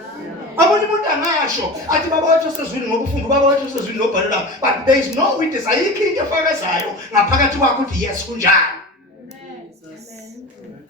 Abanye umuntu angasho athi baba wethu osezulwini ngokufunda baba wethu osezulwini ngobhalelwa. But there is no witness, ayikho into efakazayo ngaphakathi kwakho uthi yes kunjalo.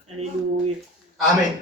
Hallelujah. Amen.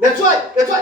That's why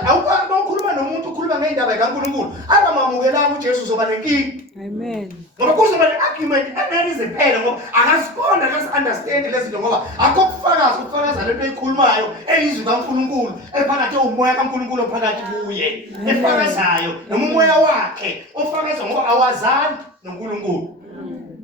awukwazi ukukhuluma nomuntu ukhuluma ngeindaba kaNkulunkulu angamamukelanga uJesu uzoba nenkingi. Amen. Ngoba kuzoba ne-argument engeke iphele ngoba akasiqonda akasi-understand lezi zinto ngoba akho kufakaza lento eyikhulumayo eyizwi kaNkulunkulu ephakathi umoya kaNkulunkulu ophakathi kuye efakazayo noma umoya wakhe ofakaza ngoba awazani noNkulunkulu.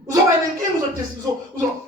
Uzoba nenkingi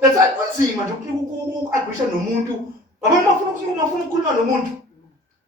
that's why kunzima nje uku-agree nomuntu. Abantu bafuna ukukhuluma nomuntu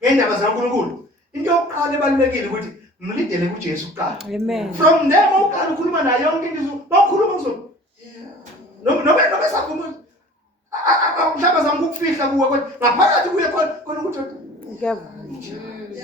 ngendaba zikaNkulunkulu. Into yokuqala ebalulekile ukuthi mlidele kuJesu kuqala. Amen. From there mawuqala ukukhuluma naye yonke into bawukhuluma kuzo. Noma sakhuluma mhlawumbe zama ukufihla kuwe kodwa ngaphakathi kuye khona ukuthi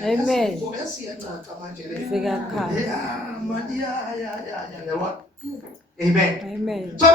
Amen. Siyacaca manje le. Siyakhala. Ya. Amen. Amen. So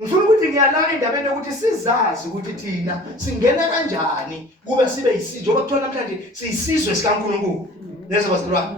ngifuna ukuthi ngiyala endabeni ukuthi sizazi ukuthi thina singena kanjani kube sibe yisizwe ngoba kuthiwa namhlanje siyisizwe sikaNkulunkulu. Neze bazalwa.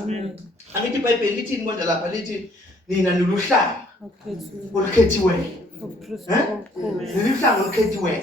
Angithi iBhayibheli lithi inkonda lapha lithi nina niluhlanga olukhethiweyo. Niluhlanga olukhethiweyo.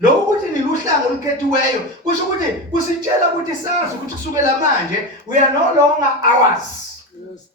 Lokho ukuthi niluhlanga olukhethiweyo kusho ukuthi kusitshela ukuthi sazi ukuthi kusukela manje we are no longer ours.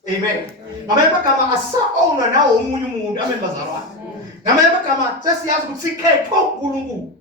Amen. Ngamanye amagama asa-ownwa nawo omunye umuntu. Amen bazalwane. Ngamanye amagama sesiyazi ukuthi sikhethwe uNkulunkulu.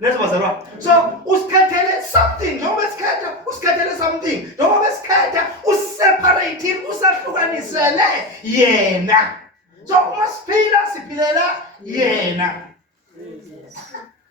Neze bazalwane. So usikhethele something. Njengoba besikhetha usikhethele something. Njengoba besikhetha useparate usahlukanisele yena. So uma siphilela yena.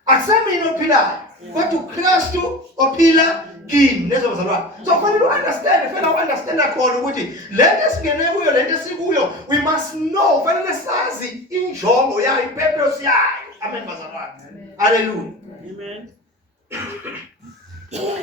Akusemina ophilayo kodwa uKristu ophila kimi. Neze bazalwane. So kufanele u-understand khona ukuthi lento esingene kuyo lento esikuyo we must know, kufanele sazi injongo yayo, ipurpose yayo. Amen bazalwane. Hallelujah. Amen.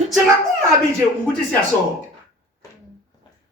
Singakungabi nje ukuthi siyasonda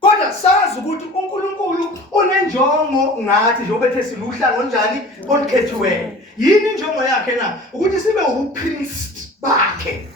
kodwa sazi ukuthi uNkulunkulu unenjongo ngathi njengoba ethe siluhlanga onjani olukhethiweyo. Yini injongo yakhe na? Ukuthi sibe ubupriest bakhe.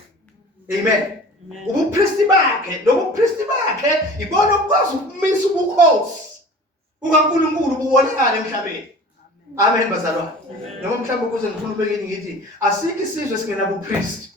Amen. Ubupriest bakhe, lobupriest bakhe ibona ukwazi ukumisa ubukhosi bukaNkulunkulu bubonakala emhlabeni. Amen bazalwane. Noma mhlawumbe kuze ngikhulumekeni ngithi asikho isizwe singena bupriest.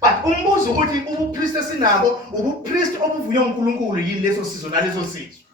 But umbuzo ukuthi ubupriest esinabo ubupriest obuvunywa uNkulunkulu yini leso sizwe naleso sizwe.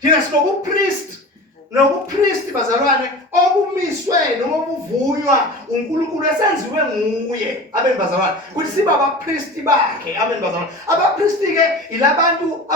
Thina sinobupriest nobupriest bazalwane obumiswe noma obuvunywa uNkulunkulu esenziwe nguye. Amen bazalwane. Kuthi siba abapriest bakhe. Amen bazalwane. Abapriest ke ilabantu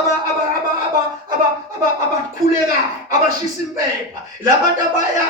abakhuleka abashisa impepha. Ilabantu abaya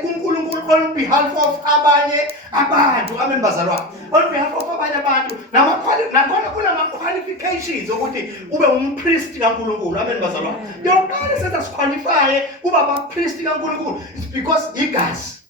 kuNkulunkulu on behalf of abanye abantu. Amen bazalwane. On behalf of abanye abantu nakhona kunama qualifications ukuthi ube umpriest kaNkulunkulu. Amen bazalwane. Yonke senza siqualify kuba abapriest kaNkulunkulu it's because igazi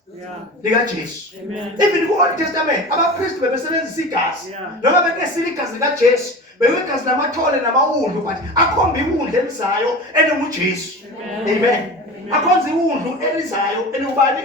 lika Jesu. Even ku Old Testament abapriest bebesebenzisa igazi. Noma bekesile igazi lika Jesu bewegazi lamathole namawundlu but akhomba iwundlu elizayo elinguJesu. Amen. Akhonza iwundlu elizayo elubani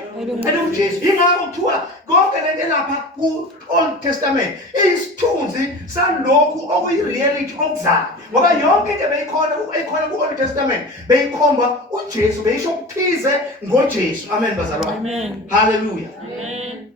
elinguJesu. Ingakho kuthiwa konke lento lapha ku Old Testament isithunzi salokhu okuyireality okuzayo. Ngoba yonke into beyikhona ku Old Testament beyikhomba uJesu, beyisho ukuthize ngoJesu. Amen bazalwane. Amen. Hallelujah. Amen.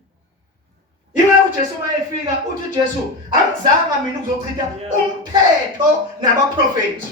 Ingakho uJesu mayefika uthi uJesu angizanga mina ukuzochitha umthetho nabaprofeti.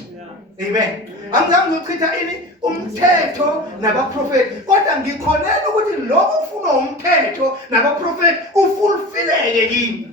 Amen. Angizange ukuchitha ini umthetho nabaprofeti kodwa ngikhonela ukuthi lokho kufunwa umthetho nabaprofeti ufulfilleke kimi.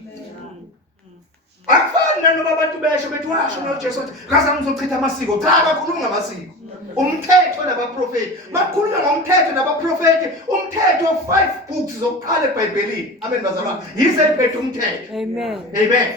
Akufani nanoba abantu besho bethi washo noJesu ukuthi ngazange ngizochitha amasiko. Cha, kakhuluma ngamasiko. Umthetho nabaprofeti. Makhuluma ngomthetho nabaprofeti, umthetho 5 books zokuqala eBhayibhelini. Amen bazalwane. Yize iphethe umthetho. Amen. Amen.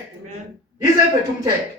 Yize iphethe umthetho.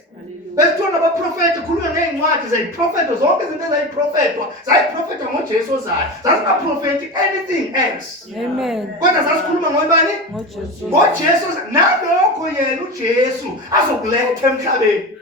Besithola nabaprofeti khuluma ngeencwadi zeyiprofeto zonke izinto zayiprofetwa ngoJesu ozayo. Zasingaprofeti anything else. Amen. Kodwa sasikhuluma ngobani? ngoJesu. ngoJesu nalokho yena uJesu azokuletha emhlabeni.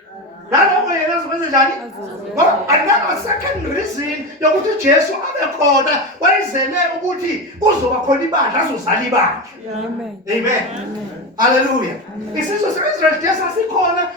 naloko yena azokwenza njani ngoba another second reason yokuthi uJesu abe khona wayizele ukuthi kuzoba khona ibandla azozala ibandla. Amen. Hallelujah. Isizwe se-Israel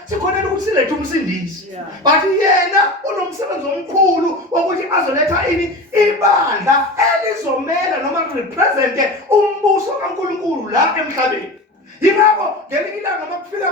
sikhona ukuthi silethe umsindisi. But yena unomsebenzi omkhulu wokuthi azoletha ibandla elizomela noma represente umbuso kaNkulunkulu la emhlabeni. Yingakho ngelinye ilanga makufika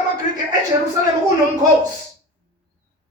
amaGriki eJerusalem kunomkhosi.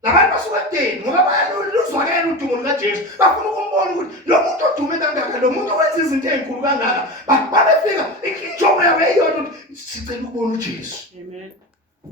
Labantu basuka edeni ngoba bayaluzwakela udumo lukaJesu. Bafuna ukumbona ukuthi lo muntu odume kangaka, lo muntu owenza izinto ezinkulu kangaka. Babefika injongo yabo eyodwa ukuthi sicela ukubona uJesu. Amen.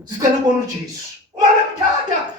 Sicela ukubona uJesu. Uma bemthatha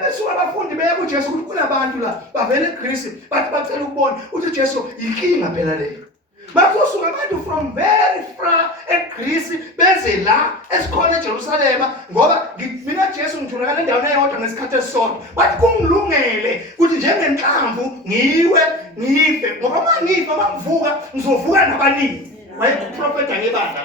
besuka abafundi beya kuJesu ukuthi kunabantu la bavele eGreece bathi bacela ukubona ukuthi uJesu inkinga phela leyo. Bazosuka abantu from very far eGreece beze la esikhona eJerusalem ngoba mina Jesu ngitholakala endaweni eyodwa ngesikhathi esisodwa. Bathi kungilungele ukuthi njengenhlamvu ngife ngoba mangifa mangivuka ngizovuka nabaningi. Wayeprofeta ngebandla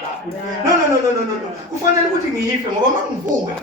lapho. No. Kufanele ukuthi ngiyife ngoba mangivuka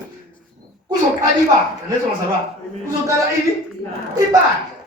kuzoqala ibandla nezomzalwane. Kuzoqala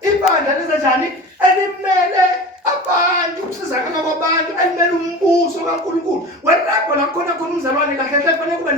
ibandla lenzenjani elimele abantu ukusizakala kwabantu elimele umbuso kaNkulunkulu. Lapho la khona umzalwane kahle kufanele kube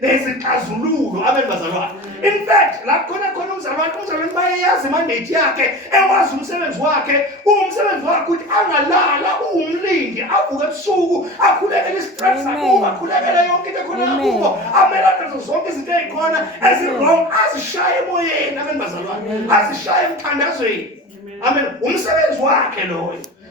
nezixazululo abezalwane. In fact la khona umzalwane bayayazi mandate yakhe, ewazi umsebenzi wakhe. Umsebenzi wakhe ukuthi angalala umlindi avuke ebusuku akhulekele istress akuba akhulekele yonke into ekhona kubo amelana nazo zonke izinto ezikhona ezirong azishaye emoyeni abezalwane azishaye emthandazweni. Amen. Umsebenzi wakhe loyo.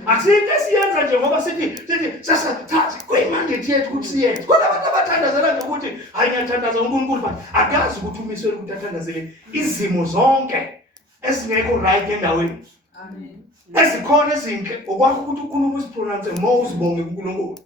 Akusinto esiyenza nje ngoba sithi sasathatha kwemandate yethu ukuthi siyenze. Kodwa abantu abathandazela nje ukuthi hayi ngiyathandaza uNkulunkulu but akazi ukuthi umiswe ukuthi athandazele izimo zonke esingekho right endaweni. Amen. Esikhona ezinhle okwakho ukuthi uNkulunkulu usipronounce more uzibonge uNkulunkulu.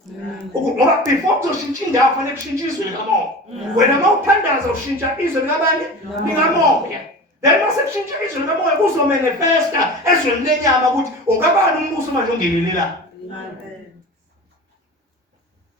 Ngoba before uzoshintsha indawo fanele kushintshe izwe likamoya. Wena mawuthandaza ushintsha izwe likabani? Likamoya. Then mase kushintsha izwe likamoya kuzomanifesta ezweni lenyama ukuthi ongabani umbuso manje ongenile la.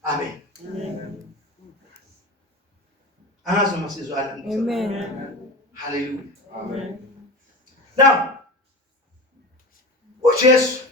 Amen. Angazi masizwana. Amen. Hallelujah. Amen. Now uJesu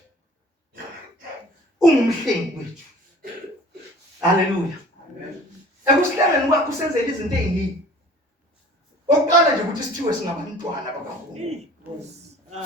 ungumhlengi wethu. Hallelujah. Amen. Ekusihlangeni kwakho usenzela izinto eziningi. Oqala nje ukuthi sithiwe singabantwana bakaNkulunkulu.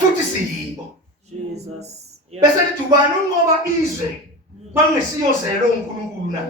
Futhi siyibo. Jesus. Bese lithi ubani unqoba izwe bangesiyozelo uNkulunkulu na.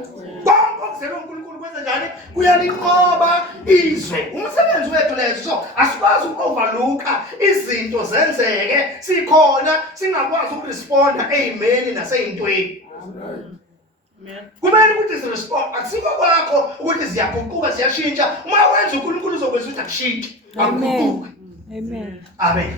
Konke okuzelo uNkulunkulu kwenza njani? Kuyalinqoba izwe. Umsebenzi wethu leso so asikwazi ukuoverlooka izinto zenzeke sikhona singakwazi ukuresponda amen naseyintweni. Amen. Kumele ukuthi sirespond akusiko kwakho ukuthi ziyaguquka ziyashintsha. Uma wenza uNkulunkulu uzokwenza ukuthi akushintshe. Akuguquki. Amen. Amen.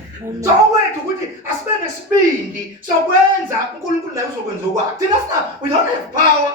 So wethu ukuthi asibe nesibindi sokwenza uNkulunkulu la uzokwenza okwakhe. Thina sina we don't have power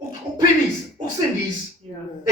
ukuphilisa, ukusindisa.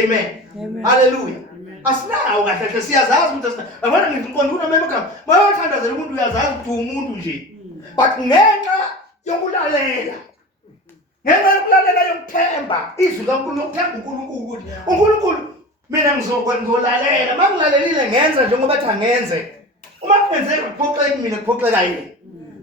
Amen. Hallelujah. Asinawo kahle kahle siyazazi ukuthi asina. Yabona ngiqonda unomema ekhaya. Bayathandazela umuntu uyazazi ukuthi umuntu nje. But ngenxa yokulalela ngenxa yokulalela yokuthemba izwi kaNkulunkulu ukuthemba uNkulunkulu ukuthi uNkulunkulu mina ngizolalela mangilalelile ngenza njengoba bathi angenze. Uma kwenzeka kuphoxeka mina kuphoxeka yini?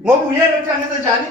Ngoba uyena uthi angenze njani?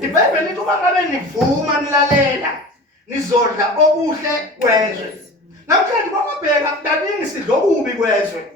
iBhayibheli lithi uma ngabe nivuma nilalela nizodla okuhle kwezwe. Namhlanje bangabheka kaningi sidlo okubi kwezwe.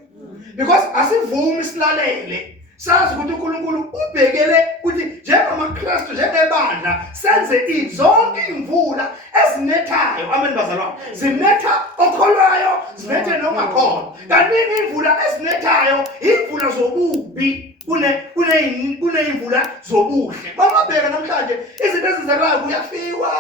Because asivumi silalele. Sazi ukuthi uNkulunkulu ubhekele ukuthi njengamaKristu njengebandla senze zonke imvula ezinethayo. Amen bazalwane. Zinetha okholwayo, zinethe nongakholwa. Kaningi imvula ezinethayo imvula zobubi kune imvula zobuhle. Bangabheka namhlanje izinto ezizakalayo kuyafiwa,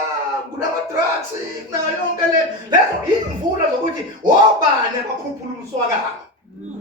kunama-drugs, kunayo yonke lezo imvula zokuthi obani abakhuphula umswakamo.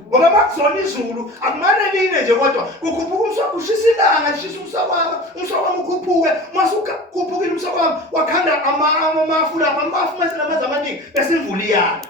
Ngoba makuzona izulu akumane line nje kodwa kukhuphuka umswakamo ushisa ilanga lishisa umswakamo ukhuphuke masukhuphukile umswakamo wakhanda amafu lapha amafu mase namanzi amaningi bese imvula iyana.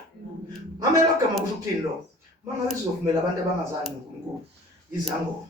Amen. Agama kusho ukuthini lo? Mangabe sizovumela abantu abangazani noNkulunkulu izangoma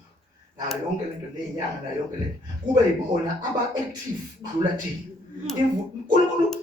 nayo yonke lento nezinyanga nayo yonke lento kube yibona aba active kudlula thina. uNkulunkulu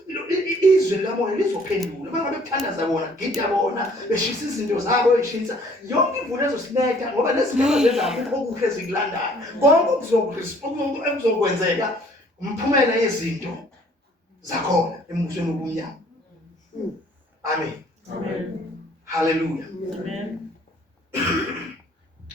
izwi likamoya lizophendula mangabe kuthandaza bona gida bona beshisa izinto zabo eshisa yonke imvula ezosinetha ngoba lezinto zenza akukho okuhle ezikulandayo konke okuzokwenzeka umphumela yezinto zakhona embusweni wobumnyama. Amen. Amen. Hallelujah. Amen.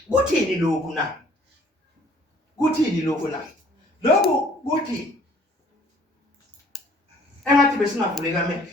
Kuthini lokhu na? Kuthini lokhu na? Lokhu kuthi engathi besingavuleka amehlo.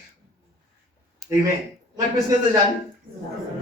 Amen. Ngathi besingenze njani?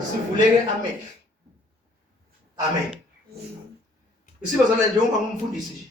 Sivuleke amehlo. Amen. Isibazala njengoba ngumfundisi nje.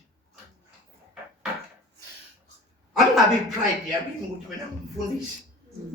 Angingabi pride yami ukuthi mina ngumfundisi.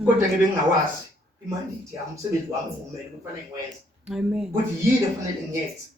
Kodwa ngibe ngingawazi imandate yami umsebenzi wami ngumele kufanele ngiwenze. Amen. Ukuthi yini efanele ngiyenze.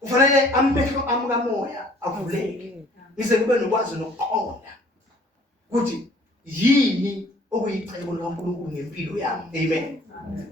Kufanele amehlo ami kamoya avuleke. Ngize kube nokwazi nokuqonda ukuthi yini okuyicebo likaNkulunkulu ngempilo yami. Amen.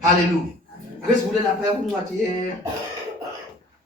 Hallelujah. Ake sivule lapha kuncwadi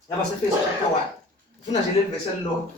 yabaseFesu chapter 1. Ufuna nje le verse elilodwa.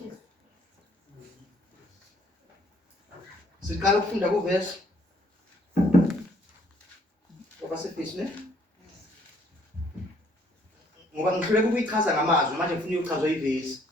Siqala ukufunda kuverse yabaseFesu ne? Ngoba ngihluleka ukuyichaza ngamazwi manje ngifuna ukuchazwa ivesi.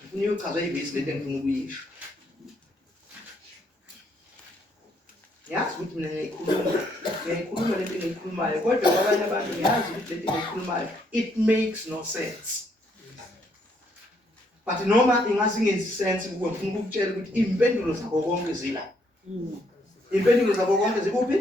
Ngifuna ukuchazwa ivesi lento engifuna ukuyisho. Yazi ukuthi mina ngiyikhuluma lento engiyikhulumayo kodwa abanye abantu ngiyazi ukuthi lento engiyikhulumayo it makes no sense. But noma ingasingenzi sense kuwe ngifuna ukukutshela ukuthi impendulo zakho konke zila. Impendulo zakho konke zikuphi?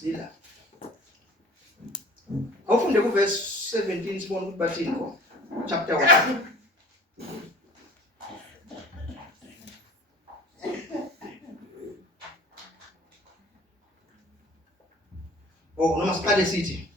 Zila. Awufunde ku verse 17 sibona ukuthi bathini ko chapter 1. Oh, noma siqale sithi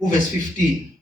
uverse 15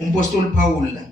umpostoli Paul la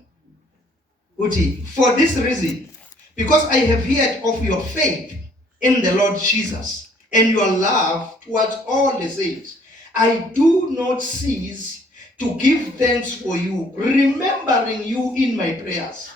uthi for this reason because I have heard of your faith in the Lord Jesus and your love towards all the saints I do not cease to give thanks for you, remembering you in my prayers.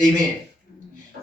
Amen.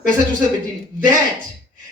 Verse 17, that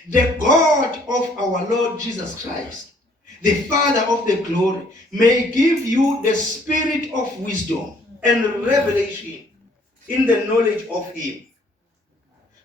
the God of our Lord Jesus Christ, the Father of the glory, may give you the spirit of wisdom and revelation in the knowledge of him.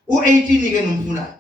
18 again umfuna.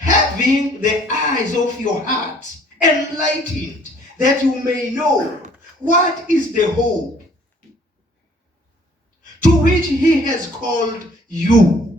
Having the eyes of your heart enlightened, that you may know what is the hope to which he has called you.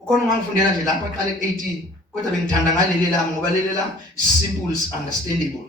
Ukona ngangifundela nje lapha qale 18 kodwa bengithanda ngaleli lami ngoba leli lami simple is understandable.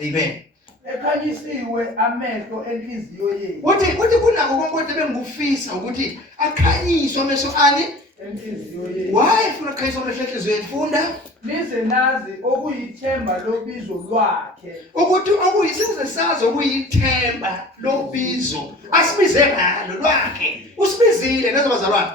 Amen. Ekhanyisiwe amehlo enhliziyo yenu. Uthi kunako konke kodwa bengikufisa ukuthi akhanyiswe amehlo ani Enhliziyo yenu. why funa akhanyiswe amehlo enhliziyo yenu funda Nize nazi okuyithemba lobizo lwakhe. ukuthi okuyisize sazi okuyithemba lobizo asibize ngalo lwakhe usibizile nezabazalwane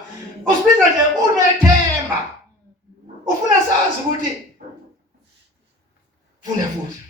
usibiza nje unethemba ufuna sazi ukuthi funda futhi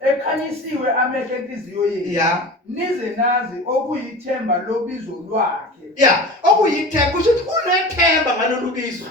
Ekhanyisiwe amehlo enhliziyo yenu. ya Nize nazi okuyithemba lobizo lwakhe. ya okuyithemba kusho ukuthi unethemba ngalolu bizo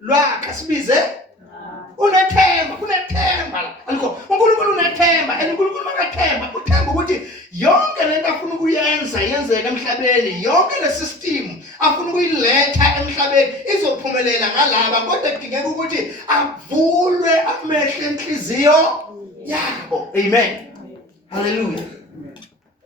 lwakhe asibize kunethemba alikho uNkulunkulu unethemba uNkulunkulu makathemba uthemba ukuthi yonke lento afuna ukuyenza yenzeka emhlabeni yonke le system afuna ukuyiletha emhlabeni izophumelela ngalaba kodwa kudingeka ukuthi avulwe amehlo enhliziyo yabo. Amen. Hallelujah.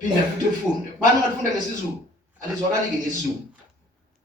Phinda futhi ufunde bani ngafunda ngesizulu alizwakali ke ngesizulu.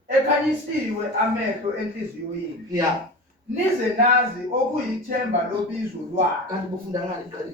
Ekhanyisiwe amehlo enhliziyo yenu. Ya Nize nazi okuyithemba lobizo lwakhe. kanti bufunda ngani qale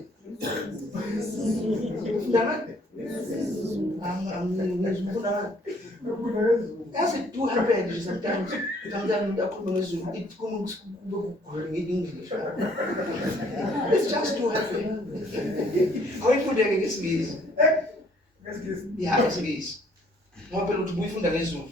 bufunda ngani as it do happen sometimes umuntu akhuluma ngesiZulu it kube English it's just to happen awuyifundeke ngesingisi Ngesingisi. ya ngesingisi ngoba phela uthi buyifunda ngesiZulu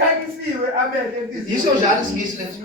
ekhanyisiwe amehlo enhliziyo Yiso njalo isingisi leso.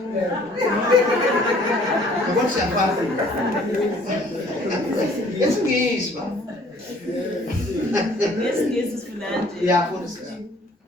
Yabona siyafana. Isingisi ba. Ngesingisi sifunanje. Yeah, for this.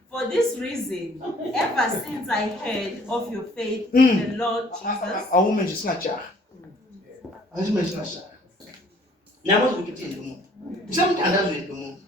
For this reason, ever since I heard of your faith in the Lord Jesus, Awume nje singajaha. Awume nje singajaha. Nabo ukuthi lo muntu. Usamthandazweni lo muntu.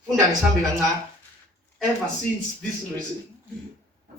Funda ngesambi kancane. Ever since this reason.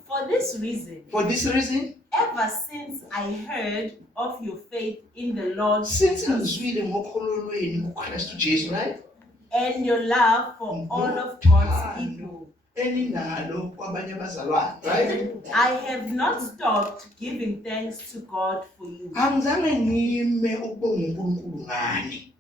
for this reason, For this reason, ever since I heard of your faith in the Lord since ngizwile ngokhololweni kuKristu Jesu, right? and your love for all of God's people, Eninalo kwabanye abazalwane, right? I have not stopped giving thanks to God for you. Angizange ngime ukubonga uNkulunkulu ngani.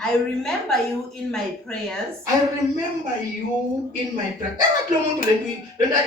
I remember you in my prayers. I remember you in my prayer. Engathi lo muntu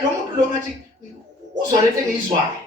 lo muntu lo ngathi uzwa lento engizwayo.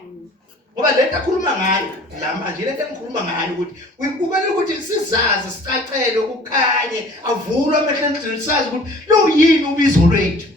Ngoba lento akhuluma ngayo la manje lento engikhuluma ngayo ukuthi kubele ukuthi sizazi sicacele ukukhanye avulwe amehlo endlini sazi ukuthi lo yini ubizo lwethu.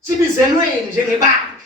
Sibizelweni njengebandla.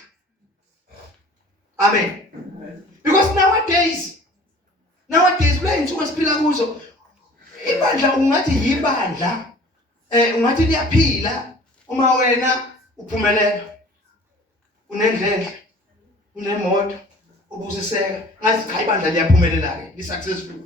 Amen. Because nowadays kule insuku esiphila kuzo ibandla ungathi yibandla ungathi liyaphila uma wena uphumelela unendlela unemoto ubusiseka ngathi cha ibandla liyaphumelela ke li successful.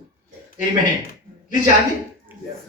Amen. Linjani?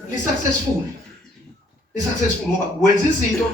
Li successful. Li successful ngoba wenza izinto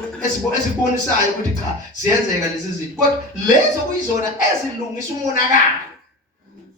esibonisayo ukuthi cha siyenzeka lezi zinto kodwa lezo kuyizona ezilungisa umonakalo.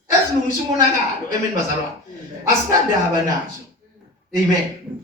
Ezilungisa umonakalo. Amen bazalwane. Asinandaba nazo. Amen.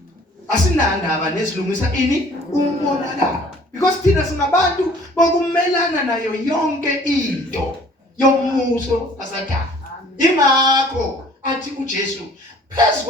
Asinandaba nezilungisa ini umonakalo. Because thina singabantu bokumelana nayo yonke into yomuso kaSathane. Ingakho athi uJesu phezu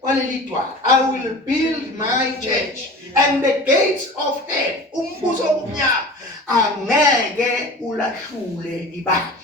kwaleli dwala I will build my church and the gates of hell umbuso omnyama angeke ulahlule ibandla.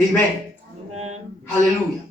Amen. Amen. Hallelujah.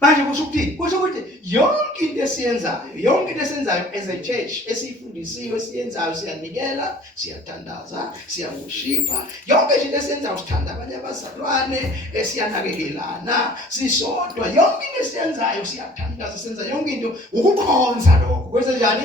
Manje kusho ukuthi yonke into esiyenzayo as a church esifundisiwe siyenzayo siyanikela siyathandaza siyaworshipha yonke into esiyenzayo sithanda abanye abazalwane siyanakekelana sisodwa yonke into esiyenzayo siyathandaza senza yonke into ukukhonza lokho kwenze njani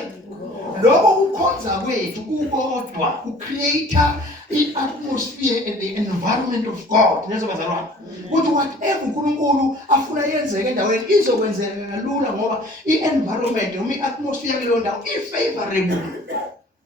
lokho ukukhonza kwethu kukodwa kucreator i-atmosphere and the environment of God. Nezo bazalwane. Ukuthi whatever uNkulunkulu afuna yenzeke endaweni izokwenzeka kalula ngoba i-environment noma i-atmosphere kuleyo ndawo i-favorable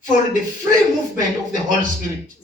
for the free movement of the Holy Spirit.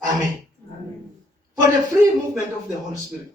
Amen. For the free movement of the Holy Spirit.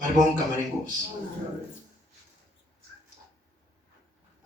Malibonga malengosi.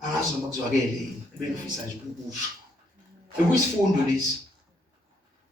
Angazi noma kuzwakele bengifisa nje ukusho bekuyisifundo lesi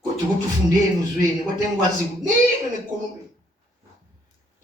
kodwa ukuthi ufundeni uzweni kodwa engikwazi ukuningi ngikhuluma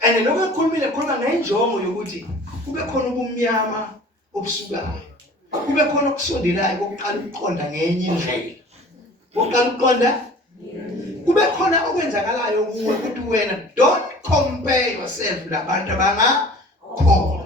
and lokho ngikhulumile khona ngenjongo yokuthi kube khona ubumnyama obusukayo kube khona okusondelayo kokuqala ukuqonda ngenye indlela oqala ukuqonda kube khona okwenzakalayo kuwe ukuthi wena don't compare yourself nabantu abangakhona.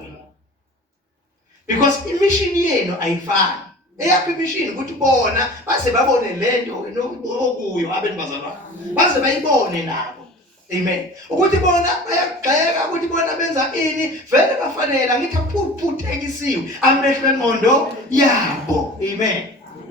Because imission yenu ayifani. Eyaphi imission ukuthi bona base babone lento okuyo abenibazalwane. Base bayibone nabo. Amen. Ukuthi bona bayagxeka ukuthi bona benza ini vele bafanele ngithi aphuthekisiwe amehlo engqondo yabo. Amen.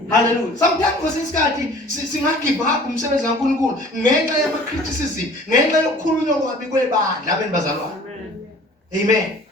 Hallelujah. Sometimes kwesinsikhathi singagive up umsebenzi kaNkulunkulu ngenxa yama criticism, ngenxa yokukhulunywa kwabi kwebandla abenibazalwane. Amen.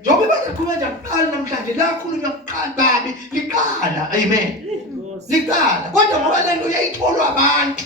Njobe bayakhuluma nje kuqala namhlanje la khulunywa kuqala babi liqala. Amen. Liqala. Kodwa ngoba lento yayitholwa abantu.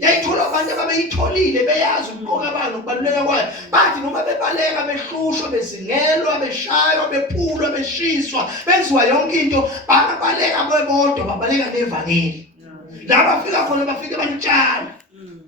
Yayitholwa abantu ababeyitholile beyazi ukuqoka abantu ukubaluleka kwayo. Bathi noma bebaleka behlushwa bezingelwa beshaywa bephulwa beshiswa benziwa yonke into babaleka bebodwa babaleka nevangeli. La bafika khona bafike banitshana.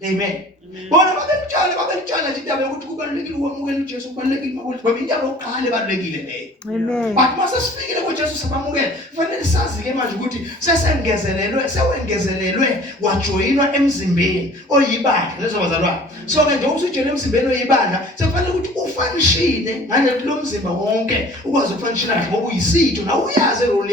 Amen. bona babelitshala nje indaba yokuthi kubalulekile ukwamukela uJesu, kubalulekile makuthi ngoba indaba yokuqala ebalulekile leyo. Amen. But mase sifikile kuJesu sabamukela, kufanele sazi ke manje ukuthi sewengezelelwe wajoyinwa emzimbeni oyibandla lezabazalwane. So ke nje usujoyina emzimbeni oyibandla, sekufanele ukuthi ufanishine ngale lo mzimba wonke ukwazi ukufanishina kahle ngoba uyisitho na uyazi role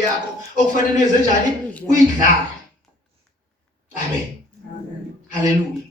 yakho okufanele wenze njani uyidlala. Amen. Hallelujah.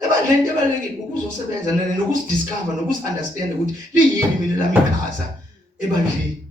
Ebandleni into ebalulekile ukuzosebenza nokusidiscover nokusunderstand ukuthi liyini mina lami iqhaza ebandleni.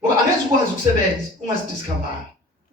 Ngoba angeke ukwazi ukusebenza ungasidiscover.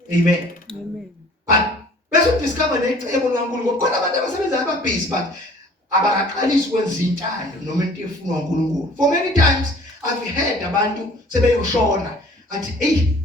Amen. Amen. But bese udiscover necebo likaNkulunkulu. Khona abantu abasebenza ababusy but abaqalisi ukwenza intando noma into efunwa uNkulunkulu. For many times I've heard abantu sebeyoshona athi hey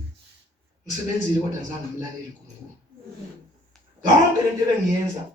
ngisebenzile kodwa azange ngimlalele uNkulunkulu. Yonke lento ebengiyenza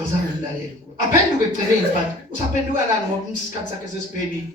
azange ngimlalele uNkulunkulu. Aphenduke egcineni but usaphenduka nani ngoba isikhathi sakhe sesiphelile.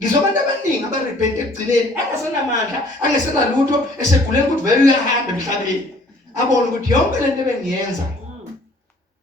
Ngizobantu abaningi abarepent egcineni angasenamandla, angesenalutho, eseguleni ukuthi vele uyahamba emhlabeni. Abone ukuthi yonke lento ebengiyenza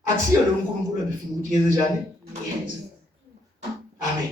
akusiyo lo uNkulunkulu ebefuna ukuthi yenze njani? Yenze. Amen.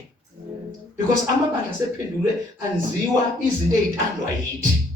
Because amabandla sephendulwe anziwa izinto ezithandwa yithi.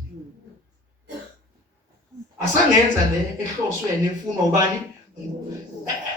Asangenza le ehloswe nefunwa ubani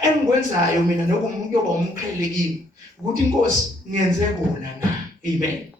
engikwenzayo mina nokumuntu yoba umqhelekile ukuthi inkosi ngiyenze kona na. Amen.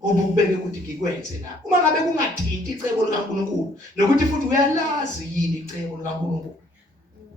Obubeke ukuthi ngikwenze na. Uma ngabe kungathinti icebo likaNkulunkulu nokuthi futhi uyalazi yini icebo likaNkulunkulu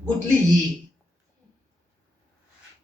ukuthi liyini.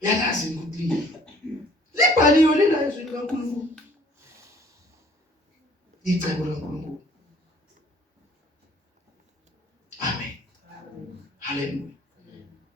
Uyalazi ukuthi liyini. Libhaliwe lila izwi likaNkulunkulu. Icebo likaNkulunkulu. Amen. Hallelujah.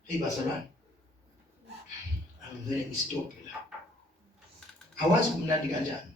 Hey bazalwane. Angivele ngistop la. Awazi kumnandi kanjani.